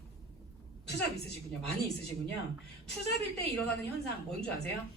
있으시군요. 많이 있으시군요. 투잡일 때 일어나는 현상 뭔지 아세요?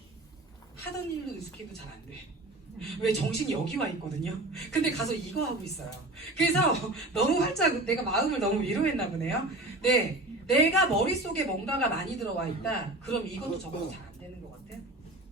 하던 일로 느스키도 잘 안 돼. 왜? 정신이 여기 와 있거든요. 근데 가서 이거 하고 있어요. 그래서 너무 활짝 내가 마음을 너무 위로했나 보네요. 네, 내가 머릿속에 뭔가가 많이 들어와 있다. 그럼 이것도 저것도 잘 안 되는 것 같아.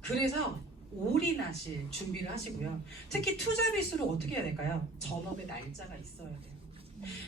그래서 올인하실 준비를 하시고요. 특히 투잡일수록 어떻게 해야 될까요? 전업의 날짜가 있어야 돼요.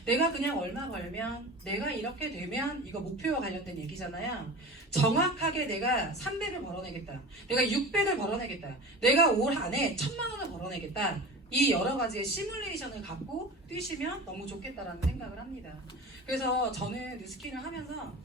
내가 그냥 얼마 벌면, 내가 이렇게 되면, 이거 목표와 관련된 얘기잖아요. 정확하게 내가 300을 벌어내겠다, 내가 600을 벌어내겠다, 내가 올 안에 1000만 원을 벌어내겠다, 이 여러 가지의 시뮬레이션을 갖고 뛰시면 너무 좋겠다라는 생각을 합니다. 그래서 저는 뉴스킨을 하면서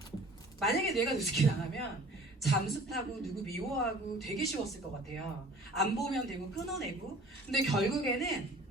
만약에 내가 뉴스킨 안 하면 잠수 타고 누구 미워하고 되게 쉬웠을 것 같아요. 안 보면 되고 끊어내고. 근데 결국에는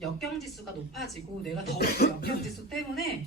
역경지수가 높아지고 내가 더욱더 역경지수 때문에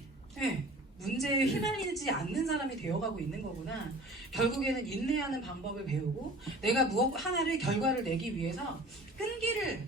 문제에 휘말리지 않는 사람이 되어가고 있는 거구나. 결국에는 인내하는 방법을 배우고 내가 무엇 하나를 결과를 내기 위해서 끈기를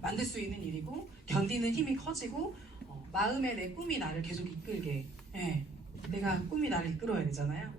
만들 수 있는 일이고, 견디는 힘이 커지고, 마음에 내 꿈이 나를 계속 이끌게. 내가 꿈이 나를 이끌어야 되잖아요.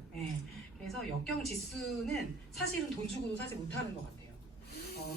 그래서 역경지수는 사실은 돈 주고도 사지 못하는 것 같아요.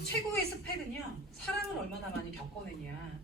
최고의 스펙은요, 사랑을 얼마나 많이 겪어내냐.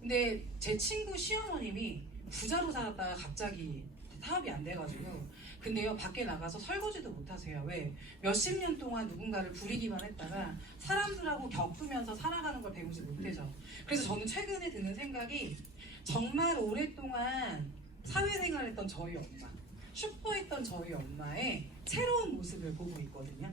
근데 제 친구 시어머님이 부자로 살았다가 갑자기 사업이 안 돼가지고, 근데요, 밖에 나가서 설거지도 못하세요. 왜? 몇십 년 동안 누군가를 부리기만 했다가 사람들하고 겪으면서 살아가는 걸 배우지 못해서. 그래서 저는 최근에 드는 생각이, 정말 오랫동안 사회생활했던 저희 엄마, 슈퍼했던 저희 엄마의 새로운 모습을 보고 있거든요.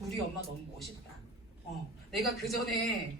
우리 엄마 너무 멋있다. 내가 그 전에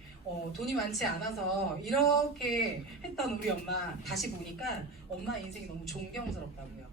돈이 많지 않아서 이렇게 했던 우리 엄마 다시 보니까 엄마 인생이 너무 존경스럽다고요.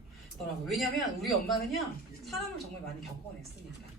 왜냐면 우리 엄마는요, 사람을 정말 많이 겪어냈으니까.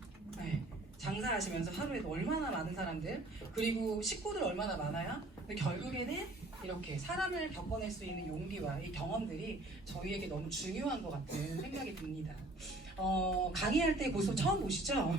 장사하시면서 하루에 얼마나 많은 사람들, 그리고 식구들 얼마나 많아요. 근데 결국에는 이렇게 사람을 겪어낼 수 있는 용기와 이 경험들이 저희에게 너무 중요한 것 같은 생각이 듭니다. 강의할 때 고수 처음 보시죠?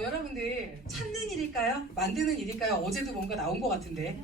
여러분들 찾는 일일까요? 만드는 일일까요? 어제도 뭔가 나온 것 같은데,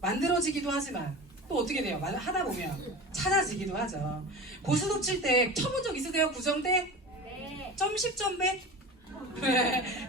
만들어지기도 하지만 또 어떻게 돼요? 하다 보면 찾아지기도 하죠. 고스톱 칠 때 쳐본 적 있으세요? 구정 때? 네. 점십 점백?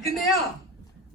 근데요,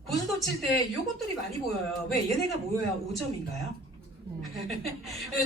고스톱 칠 때 요것들이 많이 보여요. 왜? 얘네가 모여야 5점인가요?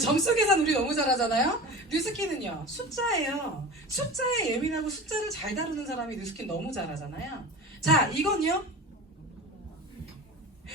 점수 계산 우리 너무 잘하잖아요. 뉴스킨은요, 숫자예요. 숫자에 예민하고 숫자를 잘 다루는 사람이 뉴스킨 너무 잘하잖아요. 자, 이건요,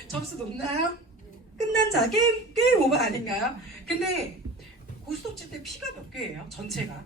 점수 높나요? 끝난 자 게임 오버 아닌가요? 근데 고스톱 칠 때 피가 몇 개예요? 전체가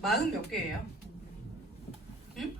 40 몇 개예요? 응?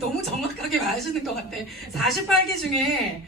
너무 정확하게 말하시는 것 같아. 48개 중에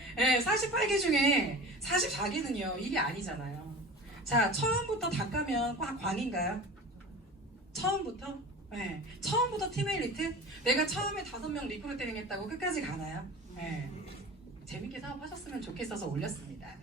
44개는요 일이 아니잖아요. 자, 처음부터 다 까면 꽉 광인가요? 처음부터? 처음부터 팀 엘리트? 내가 처음에 5명 리크루팅 했다고 끝까지 가나요? 재밌게 사업하셨으면 좋겠어서 올렸습니다.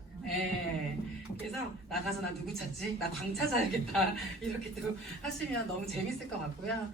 그래서 나가서 나 누구 찾지? 나 광 찾아야겠다. 이렇게 또 하시면 너무 재밌을 것 같고요.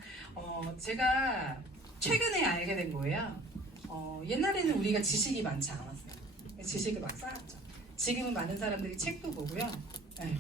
제가 최근에 알게 된 거예요. 옛날에는 우리가 지식이 많지 않았어요. 지식을 막 쌓았죠. 지금은 많은 사람들이 책도 보고요.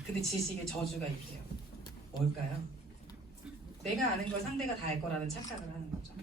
근데 지식의 저주가 있대요. 뭘까요? 내가 아는 걸 상대가 다 알 거라는 착각을 하는 거죠.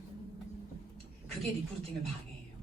그게 리크루팅을 방해해요.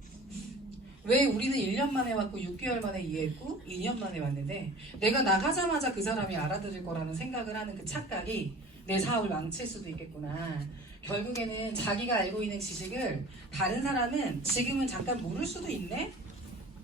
왜 우리는 1년 만에 왔고 6개월 만에 이해했고 2년 만에 왔는데 내가 나가자마자 그 사람이 알아들을 거라는 생각을 하는 그 착각이 내 사업을 망칠 수도 있겠구나. 결국에는 자기가 알고 있는 지식을 다른 사람은 지금은 잠깐 모를 수도 있네?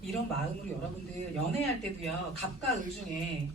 이런 마음으로 여러분들 연애할 때도요, 갑과 을 중에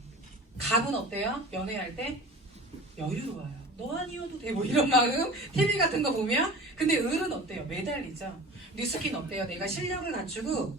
갑은 어때요? 연애할 때 여유로워요. 너 아니어도 돼, 뭐 이런 마음. TV 같은 거 보면. 근데 을은 어때요? 매달리죠. 뉴스킨 어때요? 내가 실력을 갖추고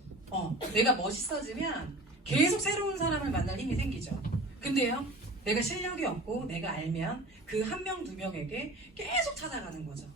내가 멋있어지면 계속 새로운 사람을 만날 힘이 생기죠. 근데요, 내가 실력이 없고 내가 알면 그 한 명, 두 명에게 계속 찾아가는 거죠.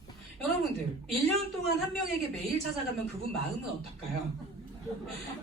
여러분들 1년 동안 한 명에게 매일 찾아가면 그분 마음은 어떨까요?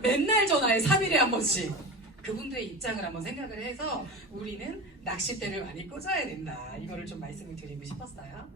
맨날 전화해, 3일에 한 번씩. 그분들의 입장을 한번 생각을 해서 우리는 낚싯대를 많이 꽂아야 된다. 이거를 좀 말씀을 드리고 싶었어요.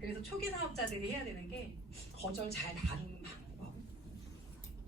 그래서 초기 사업자들이 해야 되는 게 거절 잘 다루는 방법.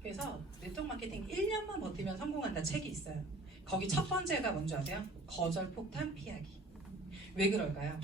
그래서 네트워크 마케팅 1년만 버티면 성공한다 책이 있어요. 거기 첫 번째가 뭔지 아세요? 거절 폭탄 피하기. 왜 그럴까요?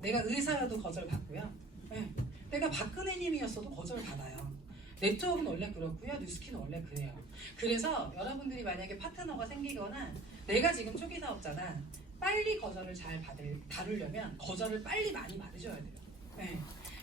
내가 의사여도 거절 받고요. 네. 내가 박근혜님이었어도 거절 받아요. 네트워크는 원래 그렇고요. 뉴스키는 원래 그래요. 그래서 여러분들이 만약에 파트너가 생기거나 내가 지금 초기 사업자다. 빨리 거절을 잘 다루려면 거절을 빨리 많이 받으셔야 돼요. 네.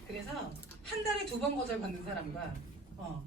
그래서 한 달에 2번 거절 받는 사람과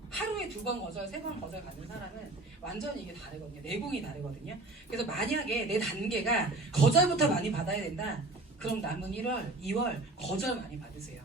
하루에 2번 거절, 3번 거절 받는 사람은 완전히 이게 다르거든요. 내공이 다르거든요. 그래서 만약에 내 단계가 거절부터 많이 받아야 된다. 그럼 남은 1월, 2월 거절 많이 받으세요.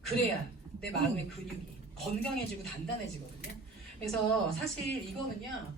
그래야 내 마음의 근육이 건강해지고 단단해지거든요. 그래서 사실 이거는요.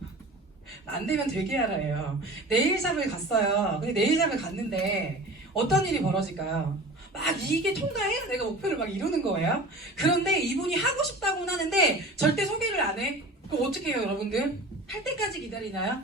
안 되면 되게 알아요. 네일샵을 갔어요. 근데 네일샵을 갔는데 어떤 일이 벌어질까요? 막 이게 통과해야 내가 목표를 막 이루는 거예요. 그런데 이분이 하고 싶다고는 하는데 절대 소개를 안 해. 그럼 어떻게 해요, 여러분들? 할 때까지 기다리나요?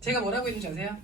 제가 뭐라고 했는지 아세요?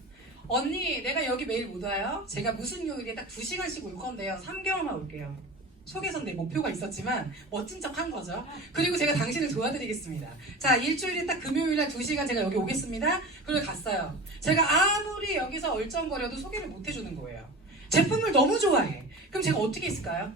언니, 내가 여기 매일 못 와요. 제가 무슨 요일에 딱 2시간씩 올 건데요. 3개월만 올게요. 속에선 내 목표가 있었지만 멋진 척 한 거죠. 그리고 제가 당신을 도와드리겠습니다. 자, 일주일에 딱 금요일날 2시간 제가 여기 오겠습니다. 그리고 갔어요. 제가 아무리 여기서 얼쩡거려도 소개를 못 해주는 거예요. 제품을 너무 좋아해. 그럼 제가 어떻게 했을까요?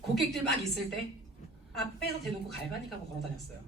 고객들 막 있을 때 앞에서 대놓고 갈바닉하고 걸어다녔어요.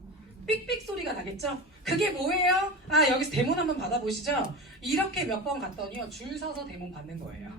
삑삑 소리가 나겠죠? 그게 뭐예요? 아, 여기서 데몬 한번 받아보시죠. 이렇게 몇 번 갔더니요, 줄 서서 데몬 받는 거예요.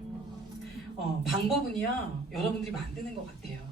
방법은요, 여러분들이 만드는 것 같아요.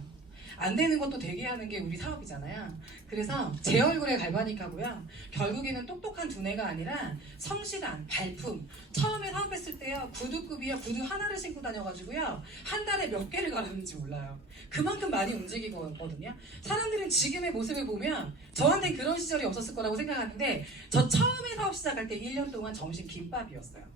안 되는 것도 되게 하는 게 우리 사업이잖아요. 그래서 제 얼굴에 갈바닉하고요. 결국에는 똑똑한 두뇌가 아니라 성실한 발품. 처음에 사업했을 때요, 구두급이요, 구두 하나를 신고 다녀가지고요, 한 달에 몇 개를 갈았는지 몰라요. 그만큼 많이 움직이거든요. 사람들은 지금의 모습을 보면 저한테 그런 시절이 없었을 거라고 생각하는데, 저 처음에 사업 시작할 때 1년 동안 점심 김밥이었어요.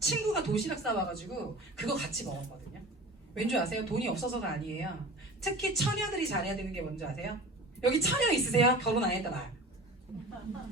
친구가 도시락 싸와가지고 그거 같이 먹었거든요. 왠지 아세요? 돈이 없어서가 아니에요. 특히 처녀들이 잘해야 되는 게 뭔지 아세요? 여기 처녀 있으세요? 결혼 안 했다 나.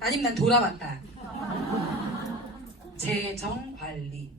아니면 난 돌아왔다. 재정 관리.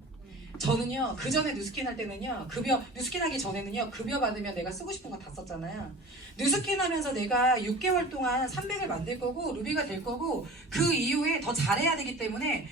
저는요, 그 전에 뉴스킨 할 때는요, 뉴스킨 하기 전에는요, 급여 받으면 내가 쓰고 싶은 거 다 썼잖아요. 뉴스킨 하면서 내가 6개월 동안 300을 만들 거고, 루비가 될 거고, 그 이후에 더 잘해야 되기 때문에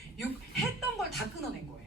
했던 걸 다 끊어낸 거예요.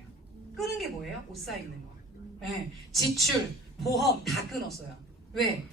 끄는 게 뭐예요? 옷 사입는 거. 네. 지출, 보험 다 끊었어요. 왜?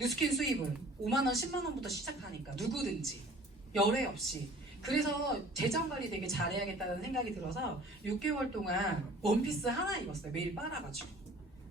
뉴스킨 수입은 5만원, 10만원부터 시작하니까 누구든지 열애 없이. 그래서 재정관리 되게 잘해야겠다는 생각이 들어서 6개월 동안 원피스 하나 입었어요. 매일 빨아가지고.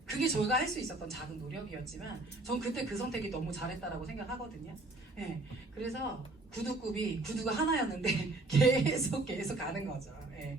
그게 저희가 할 수 있었던 작은 노력이었지만 전 그때 그 선택이 너무 잘했다라고 생각하거든요. 네. 그래서 구두가 하나였는데 계속 가는 거죠. 네.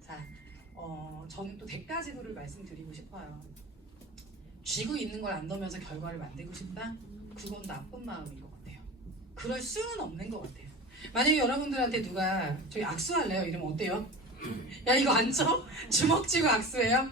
자, 저는 또 대가지도를 말씀드리고 싶어요. 쥐고 있는 걸 안 넣으면서 결과를 만들고 싶다? 그건 나쁜 마음인 것 같아요. 그럴 수는 없는 것 같아요. 만약에 여러분들한테 누가 저희 악수할래요? 이러면 어때요? 야, 이거 안 쳐? 주먹 쥐고 악수해요?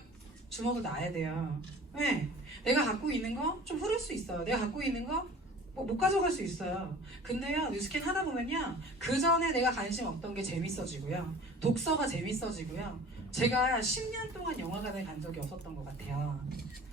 주먹을 놔야 돼요. 네. 내가 갖고 있는 거 좀 흐를 수 있어요. 내가 갖고 있는 거 못 가져갈 수 있어요. 근데요, 뉴스킨 하다 보면요, 그 전에 내가 관심 없던 게 재밌어지고요, 독서가 재밌어지고요. 제가 10년 동안 영화관을 간 적이 없었던 것 같아요.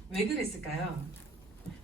왜 그랬을까요?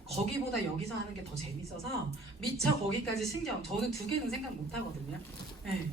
거기보다 여기서 하는 게 더 재밌어서 미처 거기까지 저는 2개는 생각 못 하거든요. 네.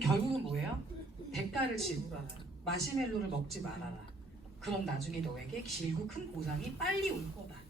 결국은 뭐예요? 대가를 지불하라. 마시멜로를 먹지 말아라. 그럼 나중에 너에게 길고 큰 보상이 빨리 올 거다.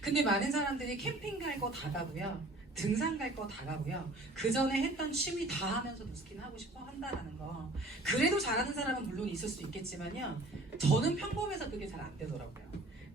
근데 많은 사람들이 캠핑 갈 거 다 가고요, 등산 갈 거 다 가고요, 그 전에 했던 취미 다 하면서 뉴스킨 하고 싶어 한다라는 거. 그래도 잘하는 사람은 물론 있을 수 있겠지만요, 저는 평범해서 그게 잘 안 되더라고요.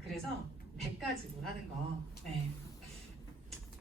그래서 100가지를 하는 거. 네.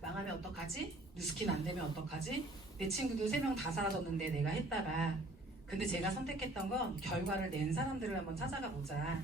망하면 어떡하지? 뉴스킨 안 되면 어떡하지? 내 친구들 3명 다 사라졌는데 내가 했다가. 근데 제가 선택했던 건 결과를 낸 사람들을 한번 찾아가 보자.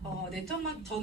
저는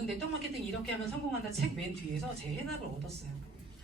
네트워크 마케팅 이렇게 하면 성공한다 책 맨 뒤에서 제 해답을 얻었어요.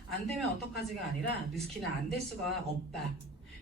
안 되면 어떡하지가 아니라 뉴스킨은 안 될 수가 없다.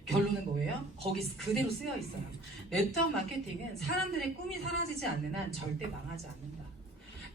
결론은 뭐예요? 거기 그대로 쓰여 있어요. 네트워크 마케팅은 사람들의 꿈이 사라지지 않는 한 절대 망하지 않는다.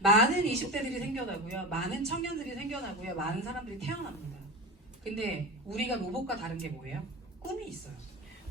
많은 20대들이 생겨나고요, 많은 청년들이 생겨나고요, 많은 사람들이 태어납니다. 근데 우리가 로봇과 다른 게 뭐예요? 꿈이 있어요.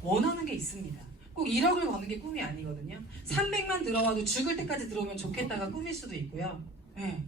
원하는 게 있습니다. 꼭 1억을 버는 게 꿈이 아니거든요. 300만 들어와도 죽을 때까지 들어오면 좋겠다가 꿈일 수도 있고요. 네.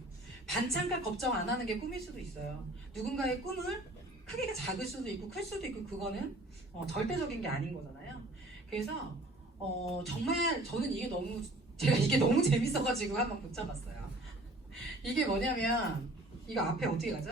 반찬값 걱정 안 하는 게 꿈일 수도 있어요. 누군가의 꿈을 크기가 작을 수도 있고 클 수도 있고 그거는 절대적인 게 아닌 거잖아요. 그래서 정말 저는 제가 이게 너무 재밌어가지고 한번 붙잡았어요. 이게 뭐냐면 이거 앞에 어떻게 가죠?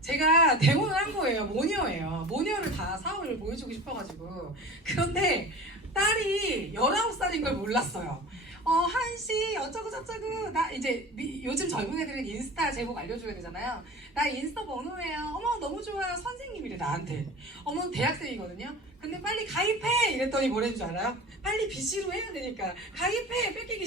제가 데모를 한 거예요. 모니어예요. 모니어를 다 사업을 보여주고 싶어가지고. 그런데 딸이 19살인 걸 몰랐어요. 한씨 어쩌고 저쩌고 나 이제 요즘 젊은 애들은 인스타 제목 알려줘야 되잖아요. 나 인스타 번호예요. 어머 너무 좋아요. 선생님이래 나한테. 어머 대학생이거든요. 근데 빨리 가입해 이랬더니 뭐라는 줄 알아요? 빨리 BC로 해야 되니까 가입해. 뺏기기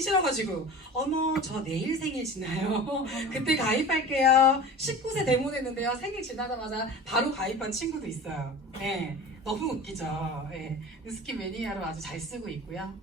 싫어가지고 어머 저 내일 생일 지나요. 그때 가입할게요. 19세 데모냈는데요. 생일 지나자마자 바로 가입한 친구도 있어요. 네, 너무 웃기죠. 네, 느스키 매니아로 아주 잘 쓰고 있고요.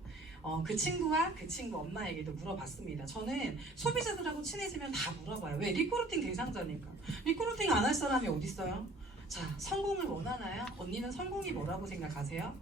그 친구와 그 친구 엄마에게도 물어봤습니다. 저는 소비자들하고 친해지면 다 물어봐요. 왜? 리크루팅 대상자니까. 리크루팅 안 할 사람이 어딨어요? 자, 성공을 원하나요? 언니는 성공이 뭐라고 생각하세요?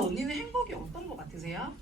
언니는 행복이 어떤 것 같으세요?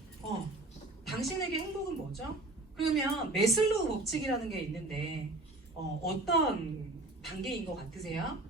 당신에게 행복은 뭐죠? 그러면 메슬로우 법칙이라는 게 있는데 어떤 단계인 것 같으세요?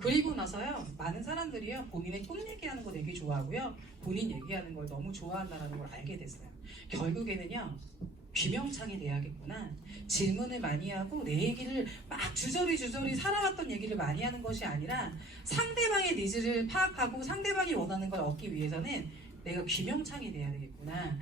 그리고 나서요 많은 사람들이요 본인의 꿈 얘기하는 거 되게 좋아하고요 본인 얘기하는 걸 너무 좋아한다는 걸 알게 됐어요. 결국에는요 귀명창이 돼야겠구나. 질문을 많이 하고 내 얘기를 막 주저리 살아왔던 얘기를 많이 하는 것이 아니라 상대방의 니즈를 파악하고 상대방이 원하는 걸 얻기 위해서는 내가 귀명창이 돼야 되겠구나.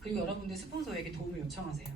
그리고 여러분들 스폰서에게 도움을 요청하세요.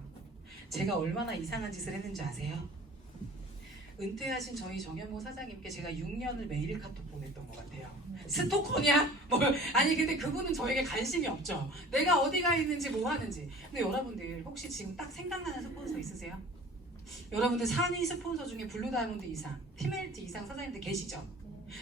제가 얼마나 이상한 짓을 했는지 아세요? 은퇴하신 저희 정현모 사장님께 제가 6년을 매일 카톡 보냈던 것 같아요. 스토커냐? 아니 근데 그분은 저에게 관심이 없죠. 내가 어디 가 있는지 뭐 하는지. 근데 여러분들 혹시 지금 딱 생각나는 스폰서 있으세요? 여러분들 산이 스폰서 중에 블루다이몬드 이상, 티멜트 이상 사장님들 계시죠?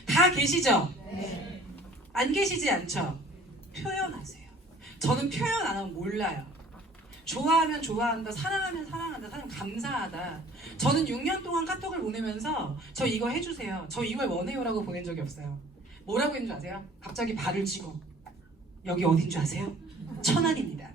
다 계시죠? 네. 안 계시지 않죠? 표현하세요. 저는 표현 안 하면 몰라요. 좋아하면 좋아한다, 사랑하면 사랑한다, 사람 감사하다. 저는 6년 동안 카톡을 보내면서 저 이거 해주세요, 저 이걸 원해요라고 보낸 적이 없어요. 뭐라고 했는 줄 아세요? 갑자기 발을 쥐고 여기 어딘 줄 아세요? 천안입니다.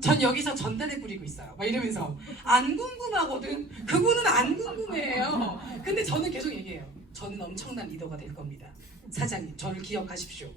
전 여기서 전단에 뿌리고 있어요. 막 이러면서 안 궁금하거든. 그분은 안 궁금해요. 근데 저는 계속 얘기해요. 저는 엄청난 리더가 될 겁니다. 사장님, 저를 기억하십시오.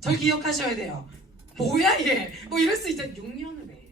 저를 기억하셔야 돼요. 뭐야 얘? 뭐 이럴 수 있잖아요. 6년을 매일.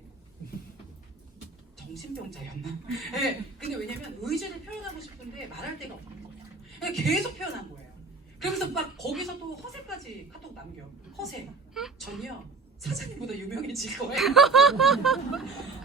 정신병자였나? 네, 근데 왜냐면 의지를 표현하고 싶은데 말할 데가 없는 거예요. 그냥 계속 표현한 거예요. 그러면서 막 거기서 또 허세까지 카톡 남겨. 허세. 전요 사장님보다 유명해질 거예요.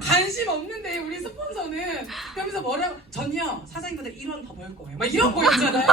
관심 없는데 우리 스폰서는. 그러면서 뭐라고? 전요 사장님보다 1원 더 벌 거예요. 막 이런 거 있잖아요.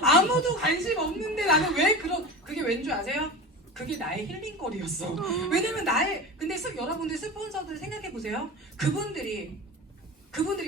아무도 관심 없는데 나는 왜 그게 왠 줄 아세요? 그게 나의 힐링거리였어. 왜냐면 근데 여러분들 스폰서들 생각해 보세요. 그분들이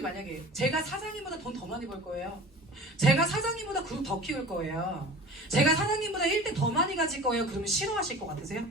만약에 제가 사장님보다 돈 더 많이 벌 거예요. 제가 사장님보다 그룹 더 키울 거예요. 제가 사장님보다 1대 더 많이 가질 거예요. 그러면 싫어하실 것 같으세요?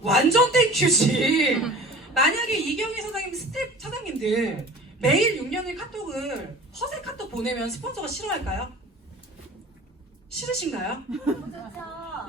완전 땡큐지. 만약에 이경희 사장님, 스텝 사장님들 매일 6년을 카톡을 허세 카톡 보내면 스폰서가 싫어할까요? 싫으신가요?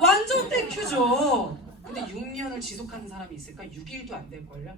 완전 땡큐죠. 근데 6년을 지속하는 사람이 있을까? 6일도 안 될걸요?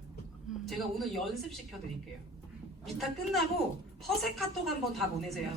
제가 오늘 연습시켜 드릴게요. 기타 끝나고 허세 카톡 한번 다 보내세요.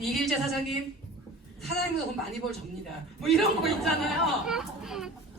이길재 사장님보다 돈 많이 벌 접니다. 뭐 이런 거 있잖아요.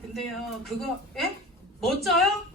근데요, 그거 멋져요?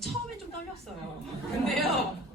처음엔 좀 떨렸어요. 근데요,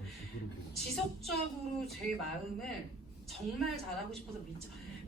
지속적으로 제 마음을 정말 잘하고 싶어서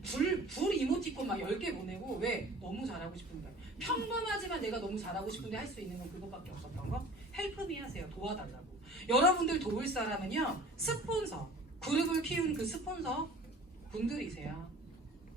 불 이모티콘 막 10개 보내고. 왜? 너무 잘하고 싶은 거예요. 평범하지만 내가 너무 잘하고 싶은데 할 수 있는 건 그것밖에 없었던 거. 헬프미 하세요. 도와달라고. 여러분들 도울 사람은요, 스폰서, 그룹을 키운 그 스폰서 분들이세요.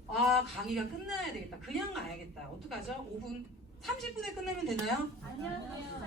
강의가 끝나야 되겠다. 그냥 가야겠다. 어떡하죠? 5분? 30분에 끝내면 되나요? 아니요.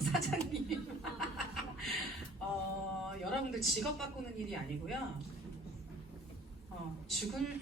사장님. 여러분들 직업 바꾸는 일이 아니고요.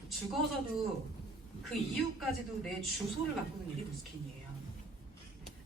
죽어서도 그 이후까지도 내 주소를 바꾸는 일이 누스킨이에요.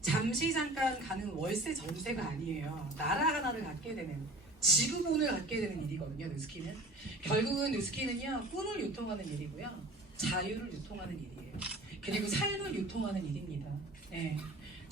잠시 잠깐 가는 월세 전세가 아니에요. 나라 하나를 갖게 되는, 지구본을 갖게 되는 일이거든요. 누스킨은. 결국은 누스킨은요, 꿈을 유통하는 일이고요, 자유를 유통하는 일이에요. 그리고 삶을 유통하는 일입니다. 네.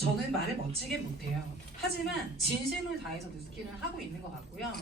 저는 말을 멋지게 못해요. 하지만 진심을 다해서 뉴스킬을 하고 있는 것 같고요.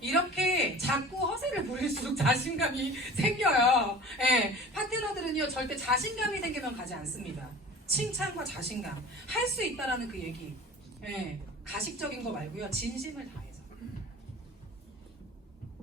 이렇게 자꾸 허세를 부릴수록 자신감이 생겨요. 예, 파트너들은요 절대 자신감이 생기면 가지 않습니다. 칭찬과 자신감, 할 수 있다라는 그 얘기. 예, 가식적인 거 말고요, 진심을 다해서.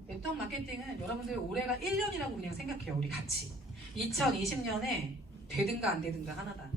네트워크 마케팅은 여러분들 올해가 1년이라고 그냥 생각해요. 우리 같이 2020년에 되든가 안 되든가 하나다.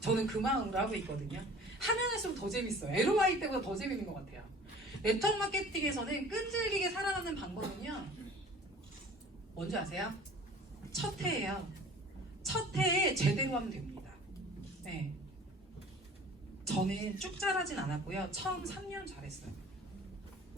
저는 그 마음으로 하고 있거든요. 하면 할수록 더 재밌어요. LOI 때보다 더 재밌는 것 같아요. 네트워크 마케팅에서는 끈질기게 살아가는 방법은요, 뭔지 아세요? 첫 해예요. 첫 해에 제대로 하면 됩니다. 네. 저는 쭉 잘하진 않았고요. 처음 3년 잘했어요.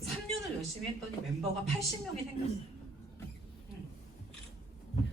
3년을 열심히 했더니 멤버가 80명이 생겼어요.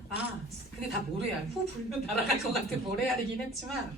아, 근데 다 모래알. 후 불면 날아갈 것 같은 모래알이긴 했지만,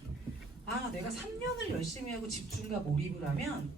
아, 내가 3년을 열심히 하고 집중과 몰입을 하면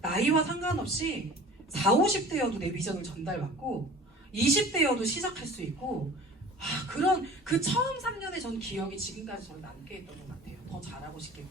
나이와 상관없이 40, 50대여도 내 비전을 전달받고 20대여도 시작할 수 있고, 아, 그런 그 처음 3년의 전 기억이 지금까지 저를 남게 했던 것 같아요. 더 잘하고 싶게끔.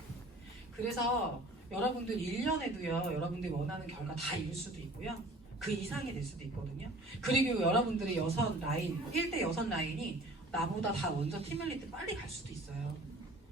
그래서 여러분들 1년에도요, 여러분들이 원하는 결과 다 이룰 수도 있고요, 그 이상이 될 수도 있거든요. 그리고 여러분들의 6라인, 1대 6라인이 나보다 다 먼저 팀멜리 때 빨리 갈 수도 있어요.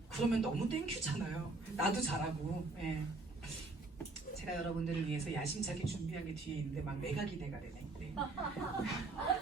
그러면 너무 땡큐잖아요. 나도 잘하고. 예. 제가 여러분들을 위해서 야심차게 준비한 게 뒤에 있는데 막 내가 기대가 되네. 네.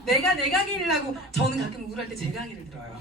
내가 기르려고. 저는 가끔 우울할 때 제 강의를 들어요.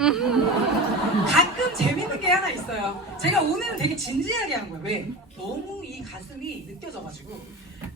가끔 재밌는 게 하나 있어요. 제가 오늘은 되게 진지하게 한 거예요. 왜? 너무 이 가슴이 느껴져가지고.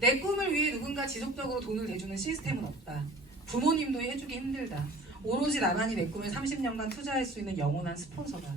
내 꿈을 위해 누군가 지속적으로 돈을 대주는 시스템은 없다. 부모님도 해주기 힘들다. 오로지 나만이 내 꿈에 30년간 투자할 수 있는 영원한 스폰서다.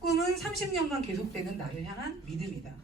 꿈은 30년간 계속되는 나를 향한 믿음이다.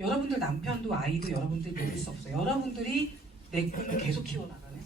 여러분들 남편도 아이도 여러분들 믿을 수 없어요. 여러분들이 내 꿈을 계속 키워나가는.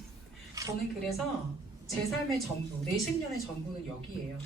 저는 그래서 제 삶의 전부, 내 10년의 전부는 여기예요.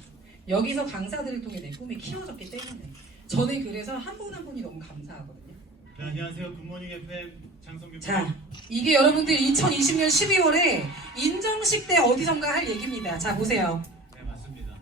여기서 강사들을 통해 내 꿈이 키워졌기 때문에. 저는 그래서 한 분 한 분이 너무 감사하거든요. 네, 안녕하세요. 굿모닝 FM 장성규. 자, 이게 여러분들 2020년 12월에 인정식 때 어디선가 할 얘기입니다. 자, 보세요. 네, 맞습니다.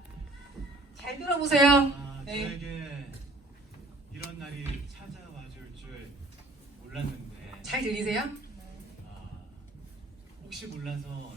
잘 들어보세요. 네. 저에게 이런 날이 찾아와 줄 몰랐는데 잘 들리세요? 혹시 몰라서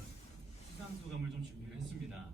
수상소감을 좀 준비를 했습니다.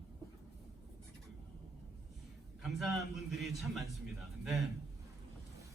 감사한 분들이 참 많습니다. 근데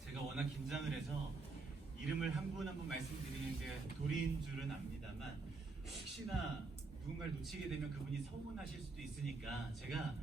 제가 워낙 긴장을 해서 이름을 한 분 한 분 말씀드리는 게 도리인 줄은 압니다만, 혹시나 누군가를 놓치게 되면 그분이 서운하실 수도 있으니까 제가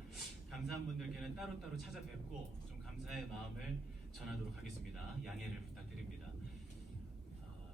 감사한 분들께는 따로따로 찾아뵙고 좀 감사의 마음을 전하도록 하겠습니다. 양해를 부탁드립니다.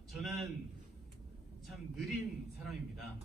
저는 참 느린 사람입니다.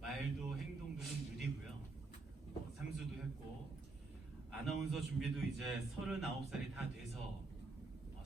말도 행동도 좀 느리고요. 삼수도 했고, 아나운서 준비도 이제 39살이 다 돼서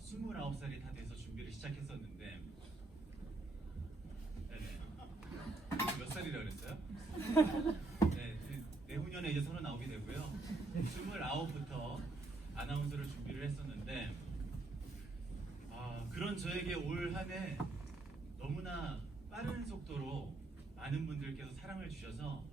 29살이 다 돼서 준비를 시작했었는데, 네네. 몇 살이라 그랬어요? 네, 내후년에 이제 39이 되고요. 29부터 아나운서를 준비를 했었는데, 그런 저에게 올 한 해 너무나 빠른 속도로 많은 분들께서 사랑을 주셔서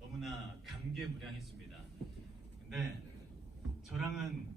너무나 감개무량했습니다. 근데 저랑은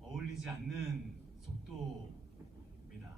어울리지 않는 속도입니다.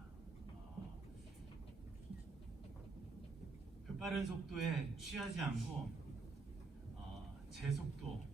그 빠른 속도에 취하지 않고 제 속도,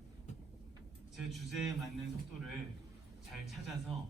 제 주제에 맞는 속도를 잘 찾아서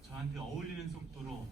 저한테 어울리는 속도로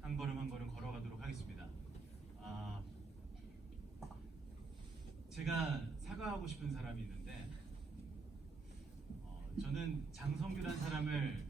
한 걸음 한 걸음 걸어가도록 하겠습니다. 제가 사과하고 싶은 사람이 있는데, 저는 장성규란 사람을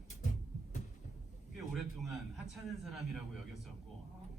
꽤 오랫동안 하찮은 사람이라고 여겼었고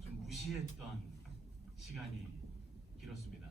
좀 무시했던 시간이 길었습니다.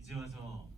이제 와서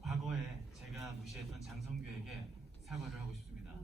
과거에 제가 무시했던 장성규에게 사과를 하고 싶습니다.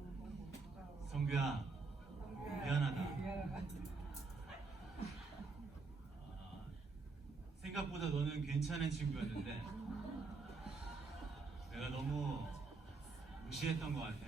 성규야, 미안하다. 생각보다 너는 괜찮은 친구였는데 내가 너무 무시했던 것 같아.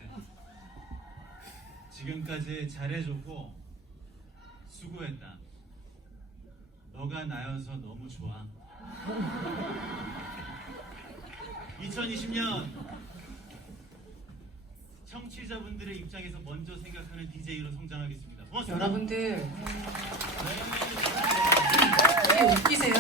지금까지 잘해줬고 수고했다. 너가 나여서 너무 좋아. 2020년 청취자분들의 입장에서 먼저 생각하는 DJ로 성장하겠습니다. 고맙습니다. 여러분들 이게 웃기세요?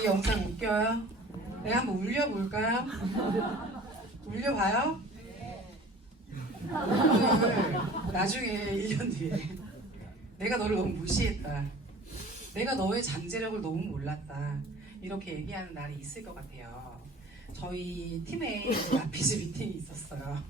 이 영상 웃겨요? 내가 한번 울려볼까요? 울려봐요? 오늘 나중에 1년 뒤에 내가 너를 너무 무시했다, 내가 너의 잠재력을 너무 몰랐다, 이렇게 얘기하는 날이 있을 것 같아요. 저희 팀에 라피즈 미팅이 있었어요.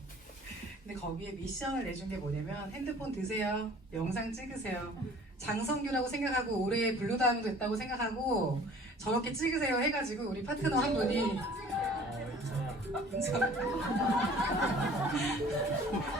근데 거기에 미션을 내준 게 뭐냐면, 핸드폰 드세요, 영상 찍으세요, 장성규라고 생각하고 올해 블루다이아몬드 됐다고 생각하고 저렇게 찍으세요 해가지고 우리 파트너 한 분이 은서야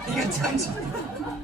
네가 참 좋다,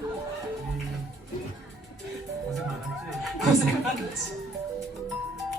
고생 많았지? 고생 많았지.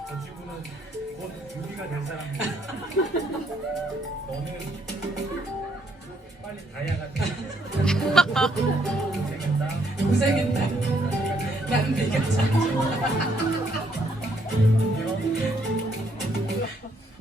저 친구는 곧 유비가 될 사람이야. 너는 빨리 다이아가 돼. 고생했다. 고생했다. 난 네가 참 좋다.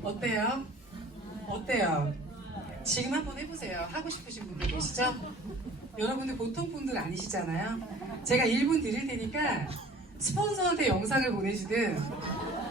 어때요? 어때요? 지금 한번 해보세요. 하고 싶으신 분들 계시죠? 여러분들 보통 분들 아니시잖아요. 제가 1분 드릴 테니까 스폰서한테 영상을 보내시든,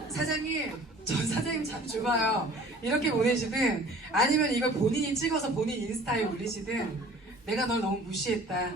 사장님 저 사장님 참 좋아요 이렇게 보내시든, 아니면 이걸 본인이 찍어서 본인 인스타에 올리시든, 내가 널 너무 무시했다,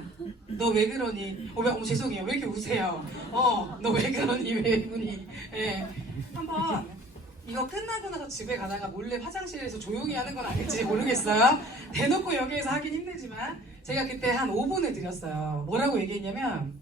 너 왜 그러니, 죄송해요, 왜 이렇게 우세요, 너 왜 그러니, 왜 그러니, 예. 한번 이거 끝나고 나서 집에 가다가 몰래 화장실에서 조용히 하는 건 아닐지 모르겠어요. 대놓고 여기에서 하긴 힘들지만 제가 그때 한 5분을 드렸어요. 뭐라고 얘기했냐면,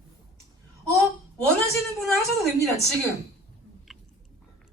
원하시는 분은 하셔도 됩니다. 지금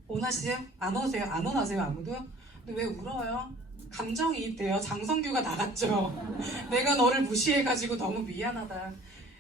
원하시세요? 안 오세요? 안 원하세요? 아무도요? 근데 왜 울어요? 감정이입돼요. 장성규가 나갔죠. 내가 너를 무시해가지고 너무 미안하다.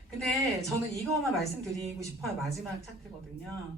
근데 저는 이거만 말씀드리고 싶어요. 마지막 차트거든요.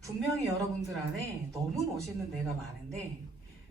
분명히 여러분들 안에 너무 멋있는 내가 많은데,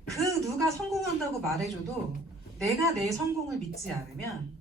그 누가 성공한다고 말해줘도 내가 내 성공을 믿지 않으면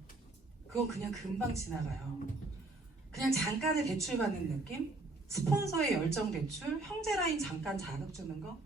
그건 그냥 금방 지나가요. 그냥 잠깐의 대출 받는 느낌? 스폰서의 열정 대출? 형제 라인 잠깐 자극 주는 거?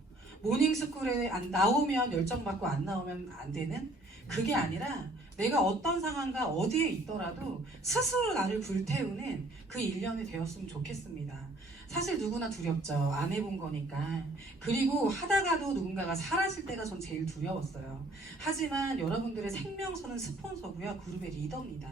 모닝스쿨에 안 나오면 열정 받고 안 나오면 안 되는? 그게 아니라 내가 어떤 상황과 어디에 있더라도 스스로 나를 불태우는 그 1년이 되었으면 좋겠습니다. 사실 누구나 두렵죠. 안 해본 거니까. 그리고 하다가도 누군가가 사라질 때가 전 제일 두려웠어요. 하지만 여러분들의 생명선은 스폰서고요. 그룹의 리더입니다.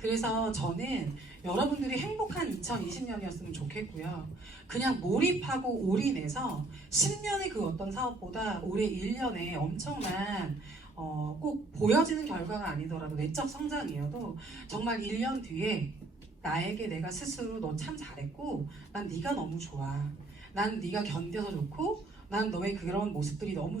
그래서 저는 여러분들이 행복한 2020년이었으면 좋겠고요. 그냥 몰입하고 올인해서 10년의 그 어떤 사업보다 올해 1년에 엄청난 꼭 보여지는 결과가 아니더라도 내적 성장이어도 정말 1년 뒤에 나에게 내가 스스로 너 참 잘했고, 난 네가 너무 좋아, 난 네가 견뎌서 좋고, 난 너의 그런 모습들이 너무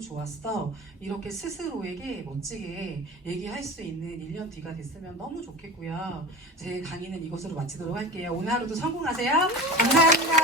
좋았어, 이렇게 스스로에게 멋지게 얘기할 수 있는 1년 뒤가 됐으면 너무 좋겠고요. 제 강의는 이것으로 마치도록 할게요. 오늘 하루도 성공하세요. 감사합니다.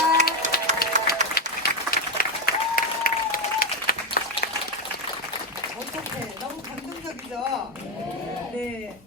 어떻게 너무 감동적이죠? 네.